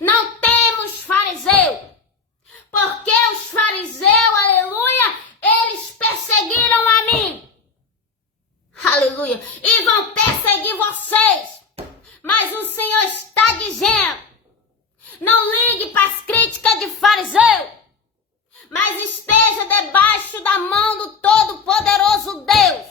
Não temos fariseu. Porque os fariseus, aleluia, eles perseguiram a mim. Aleluia. E vão perseguir vocês. Mas o Senhor está dizendo, não ligue para as críticas de fariseu, mas esteja debaixo da mão do Todo-Poderoso Deus.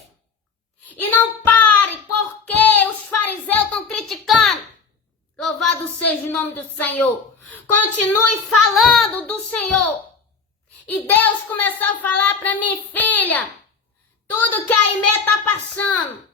E não pare, porque os fariseus estão criticando. Louvado seja o nome do Senhor. Continue falando do Senhor. E Deus começou a falar para mim, filha, tudo que a Aimee está passando.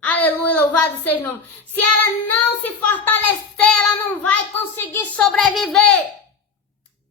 Aleluia, louvado seja o nome. Se ela não se fortalecer, ela não vai conseguir sobreviver.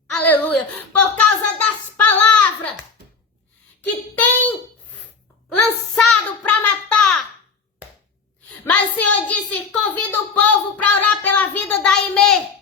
Aleluia. Por causa das palavras que tem lançado para matar. Mas o Senhor disse, convida o povo para orar pela vida da Aimee.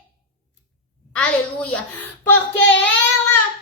Aleluia. Porque ela,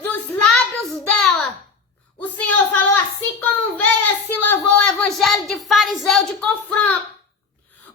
dos lábios dela, o Senhor falou, assim como veio esse louvor, o evangelho de fariseu de confronto.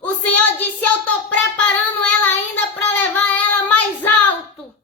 O Senhor disse, eu estou preparando ela ainda para levar ela mais alto.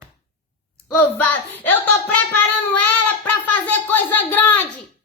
Louvado. Eu estou preparando ela para fazer coisa grande.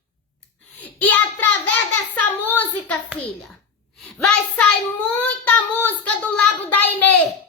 E através dessa música, filha, vai sair muita música do lábio da Aimee.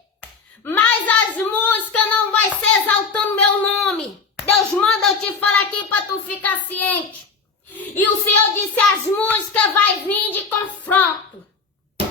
Mas as músicas não vai ser exaltando meu nome. Deus manda eu te falar aqui para tu ficar ciente. E o Senhor disse, as músicas vai vir de confronto.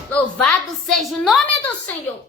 Louvado seja o nome do Senhor.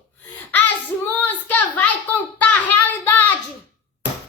As músicas vai contar a realidade.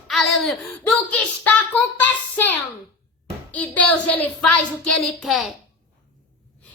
Aleluia. Do que está acontecendo. E Deus, ele faz o que ele quer.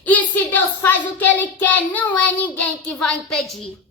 E se Deus faz o que ele quer, não é ninguém que vai impedir.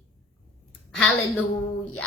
Aleluia.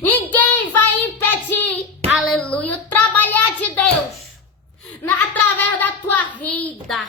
Ninguém vai impedir, aleluia, o trabalhar de Deus através da tua vida.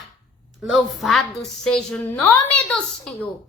Louvado seja o nome do Senhor.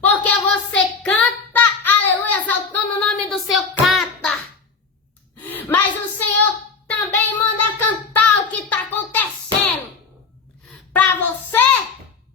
Porque você canta, aleluia, exaltando o nome do Senhor, canta. Mas o Senhor também manda cantar o que está acontecendo. Para você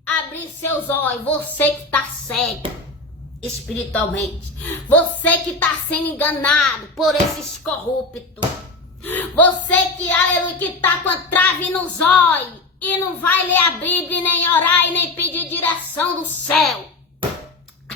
abrir seus olhos, você que está cego espiritualmente, você que está sendo enganado por esses corruptos, você que, aleluia, que está com a trave nos olhos e não vai ler a Bíblia, nem orar e nem pedir direção do céu,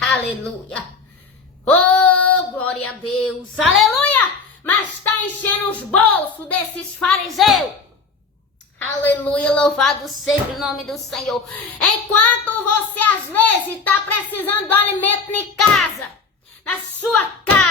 aleluia, oh, glória a Deus, aleluia, mas está enchendo os bolsos desses fariseus. Aleluia, louvado seja o nome do Senhor. Enquanto você às vezes está precisando de alimento em casa, na sua casa,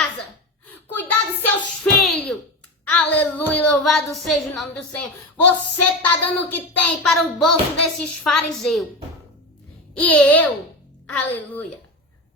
nome do Senhor. Você está dando o que tem para o bolso desses fariseus. E eu, aleluia,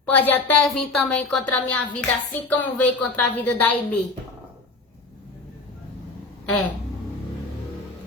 pode até vir também contra a minha vida, assim como veio contra a vida da Aimee.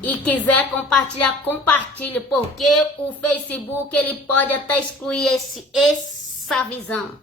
E quiser compartilhar, compartilhe, porque o Facebook ele pode até excluir essa visão.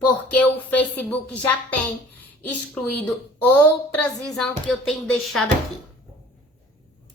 Porque o Facebook já tem excluído outras visões que eu tenho deixado aqui.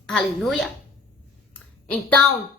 Aleluia. Então,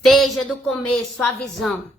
veja do começo a visão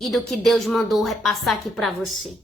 e do que Deus mandou repassar aqui para você.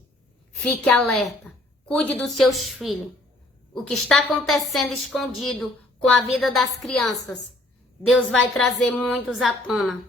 Fique alerta, cuide dos seus filhos. O que está acontecendo escondido com a vida das crianças, Deus vai trazer muitos à tona.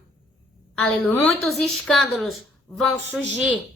Aleluia. Muitos escândalos vão surgir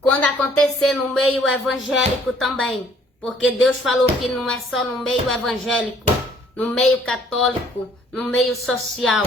quando acontecer no meio evangélico também. Porque Deus falou que não é só no meio evangélico, no meio católico, no meio social.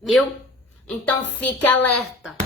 Viu? Então fique alerta.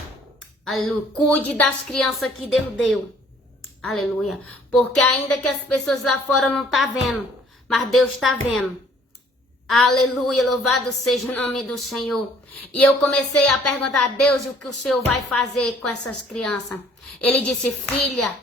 Aleluia. Cuide das crianças que Deus deu. Aleluia. Porque ainda que as pessoas lá fora não tá vendo, mas Deus está vendo. Aleluia. Louvado seja o nome do Senhor. E eu comecei a perguntar a Deus o que o Senhor vai fazer com essas crianças. Ele disse, filha,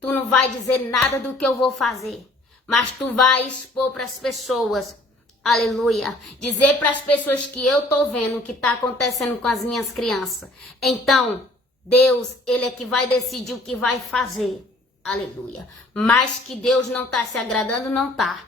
tu não vai dizer nada do que eu vou fazer, mas tu vai expor para as pessoas. Aleluia. Dizer para as pessoas que eu tô vendo o que tá acontecendo com as minhas crianças. Então, Deus, ele é que vai decidir o que vai fazer. Aleluia. Mas que Deus não está se agradando, não está.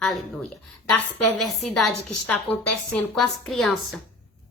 Aleluia. Das perversidades que está acontecendo com as crianças.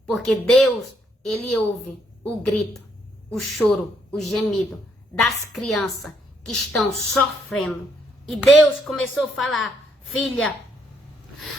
Porque Deus, ele ouve o grito, o choro, o gemido das crianças que estão sofrendo. E Deus começou a falar, filha,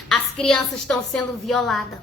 as crianças estão sendo violadas.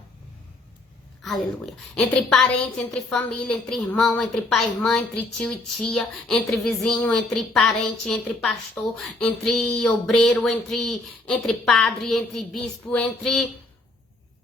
Aleluia. Entre parentes, entre família, entre irmão, entre pai e irmã, entre tio e tia, entre vizinho, entre parente, entre pastor, entre obreiro, entre padre, entre bispo, entre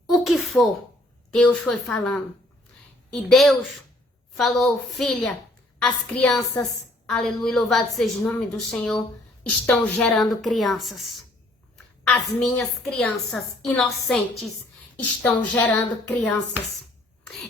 o que for. Deus foi falando. E Deus falou, filha, as crianças, aleluia, louvado seja o nome do Senhor, estão gerando crianças. As minhas crianças inocentes estão gerando crianças.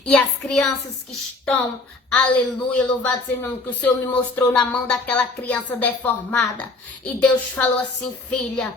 E as crianças que estão, aleluia, louvado seja o nome que o Senhor me mostrou na mão daquela criança deformada. E Deus falou assim, filha,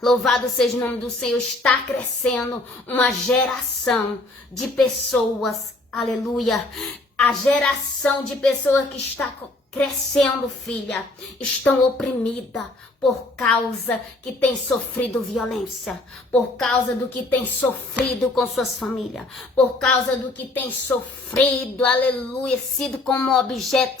louvado seja o nome do Senhor, está crescendo uma geração de pessoas, aleluia. A geração de pessoas que está crescendo, filha, estão oprimidas por causa que tem sofrido violência, por causa do que tem sofrido com suas famílias, por causa do que tem sofrido, aleluia, sido como objeto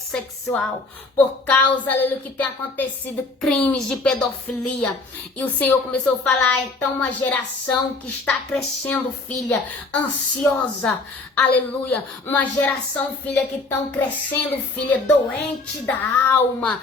sexual, por causa, aleluia, que tem acontecido crimes de pedofilia. E o Senhor começou a falar, então uma geração que está crescendo, filha, ansiosa, aleluia, uma geração, filha, que estão crescendo, filha, doente da alma,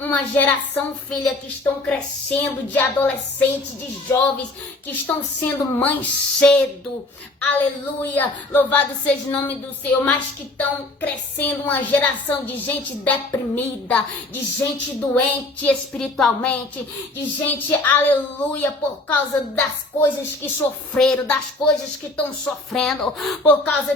uma geração, filha, que estão crescendo de adolescentes, de jovens, que estão sendo mães cedo, aleluia, louvado seja o nome do Senhor, mas que estão crescendo uma geração de gente deprimida, de gente doente espiritualmente, de gente, aleluia, por causa das coisas que sofreram, das coisas que estão sofrendo, por causa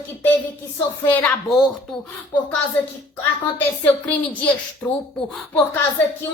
que teve que sofrer aborto, por causa que aconteceu crime de estupro, por causa que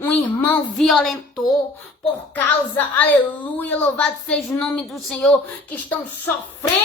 um irmão violentou, por causa, aleluia, louvado seja o nome do Senhor, que estão sofrendo,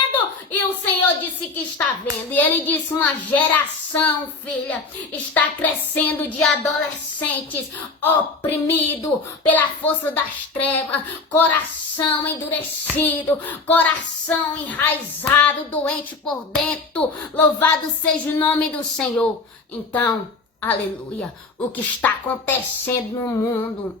e o Senhor disse que está vendo, e ele disse, uma geração, filha, está crescendo de adolescentes, oprimido pela força das trevas, coração endurecido, coração enraizado, doente por dentro, louvado seja o nome do Senhor. Então, aleluia, o que está acontecendo no mundo,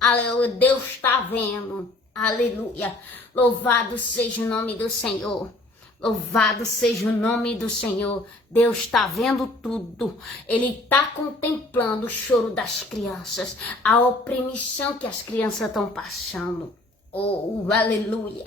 aleluia, Deus está vendo, aleluia, louvado seja o nome do Senhor, louvado seja o nome do Senhor, Deus está vendo tudo, Ele está contemplando o choro das crianças, a opressão que as crianças estão passando, oh, aleluia,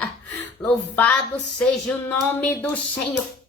louvado seja o nome do Senhor.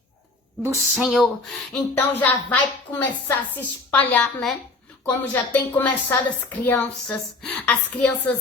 Então já vai começar a se espalhar, né? como já tem começado as crianças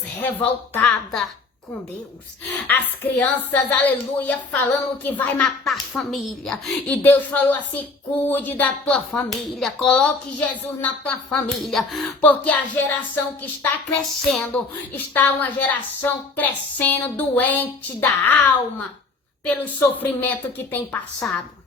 revoltadas com Deus, as crianças, aleluia, falando que vai matar a família, e Deus falou assim: cuide da tua família, coloque Jesus na tua família, porque a geração que está crescendo, está uma geração crescendo doente da alma, pelo sofrimento que tem passado.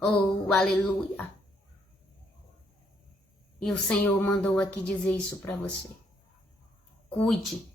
Oh, aleluia. E o Senhor mandou aqui dizer isso para você. Cuide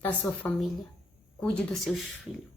da sua família, cuide dos seus filhos.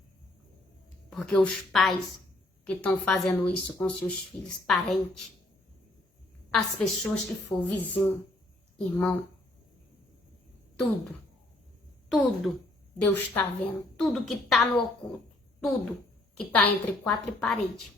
Porque os pais que estão fazendo isso com seus filhos, parentes, as pessoas que for, vizinho, irmão, tudo Deus está vendo, tudo que está no oculto, tudo que está entre quatro paredes.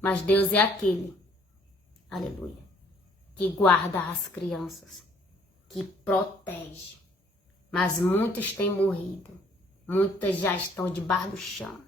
Mas Deus é aquele, aleluia, que guarda as crianças, que protege. Mas muitos têm morrido, muitas já estão debaixo do chão.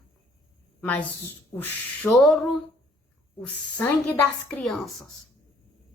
Mas o choro, o sangue das crianças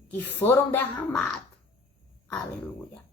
que foram derramados, aleluia.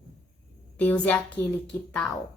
Deus é aquele que tá, ó,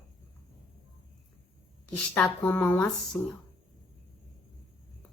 que está com a mão assim, ó,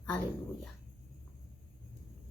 aleluia.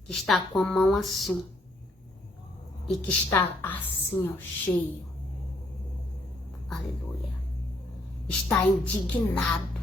Que está com a mão assim e que está assim, ó, cheio. Aleluia. Está indignado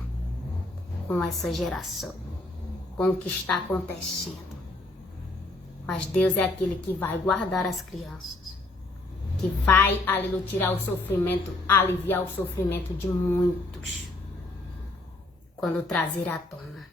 com essa geração, com o que está acontecendo. Mas Deus é aquele que vai guardar as crianças, que vai, aleluia, tirar o sofrimento, aliviar o sofrimento de muitos, quando trazer à tona.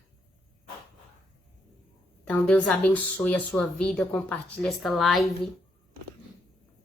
Então Deus abençoe a sua vida, compartilhe esta live,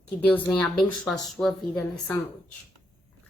que Deus venha abençoar a sua vida nessa noite.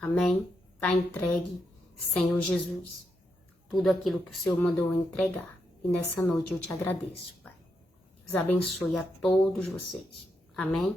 Amém? Está entregue, Senhor Jesus, tudo aquilo que o Senhor mandou entregar. E nessa noite eu te agradeço, Pai. Deus abençoe a todos vocês. Amém?